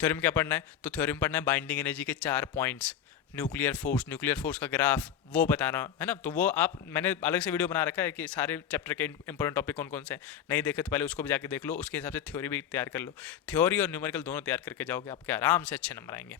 थ्योरी में क्या पढ़ना है? तो थ्योरी में पढ़ना है बाइंडिंग एनर्जी के 4 पॉइंट्स, न्यूक्लियर फोर्स का ग्राफ वो बताना है ना। तो वो आप, मैंने अलग से वीडियो बना रखा है कि सारे चैप्टर के इंपॉर्टेंट टॉपिक कौन कौन से हैं, नहीं देखे तो पहले उसको भी जाके देख लो, उसके हिसाब से थ्योरी भी तैयार कर लो। थ्योरी और न्यूमेरिकल दोनों तैयार करके जाओगे, आपके आराम से अच्छे नंबर आएंगे।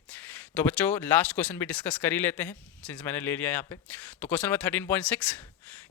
तो बच्चों लास्ट क्वेश्चन भी डिस्कस कर ही लेते हैं सिंस मैंने ले लिया यहाँ पे। तो क्वेश्चन नंबर 13.6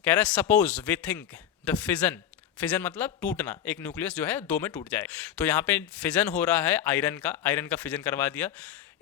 कह रहा है suppose we think the fission मतलब टूटना, एक न्यूक्लियस जो है 2 में टूट जाए। तो यहाँ पे फिजन हो रहा है आयरन का फिजन करवा दिया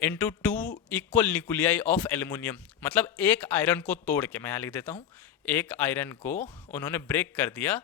into 2 equal nuclei of aluminium. मतलब एक आयरन को तोड़ के, मैं यहाँ लिख देता हूँ, एक आयरन को उन्होंने ब्रेक कर दिया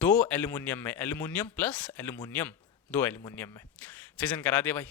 2 एल्यूमिनियम में, एल्यूमिनियम प्लस एल्यूमिनियम, 2 एल्यूमिनियम में फिजन करा दिया भाई।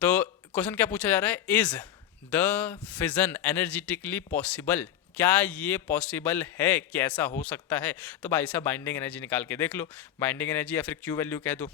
तो क्वेश्चन क्या पूछा जा रहा है? Is the fission energetically possible? क्या ये पॉसिबल है कि ऐसा हो सकता है? तो भाई साहब बाइंडिंग एनर्जी निकाल के देख लो। बाइंडिंग एनर्जी या फिर क्यू वैल्यू कह दो,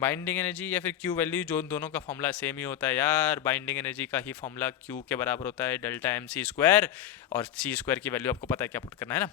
बाइंडिंग एनर्जी या फिर क्यू वैल्यू, जो दोनों का फॉर्मूला सेम ही होता है यार। बाइंडिंग एनर्जी का ही फॉर्मूला क्यू के बराबर होता है डेल्टा एम सी स्क्वायर, और सी स्क्वायर की वैल्यू आपको पता है क्या पुट करना है ना।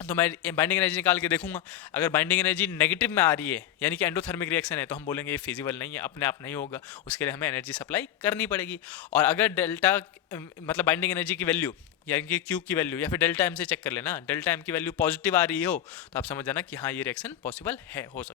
तो मैं बाइंडिंग एनर्जी निकाल के देखूंगा, अगर बाइंडिंग एनर्जी नेगेटिव में आ रही है यानी कि एंडोथर्मिक रिएक्शन है, तो हम बोलेंगे ये फिजिबल नहीं है, अपने आप नहीं होगा, उसके लिए हमें एनर्जी सप्लाई करनी पड़ेगी। और अगर डेल्टा मतलब बाइंडिंग एनर्जी की वैल्यू यानी कि क्यू की वैल्यू या फिर डेल्टा एम से चेक कर लेना, डेल्टा एम की वैल्यू पॉजिटिव आ रही हो तो आप समझ जाना कि हाँ ये रिएक्शन पॉसिबल है, हो सकता है।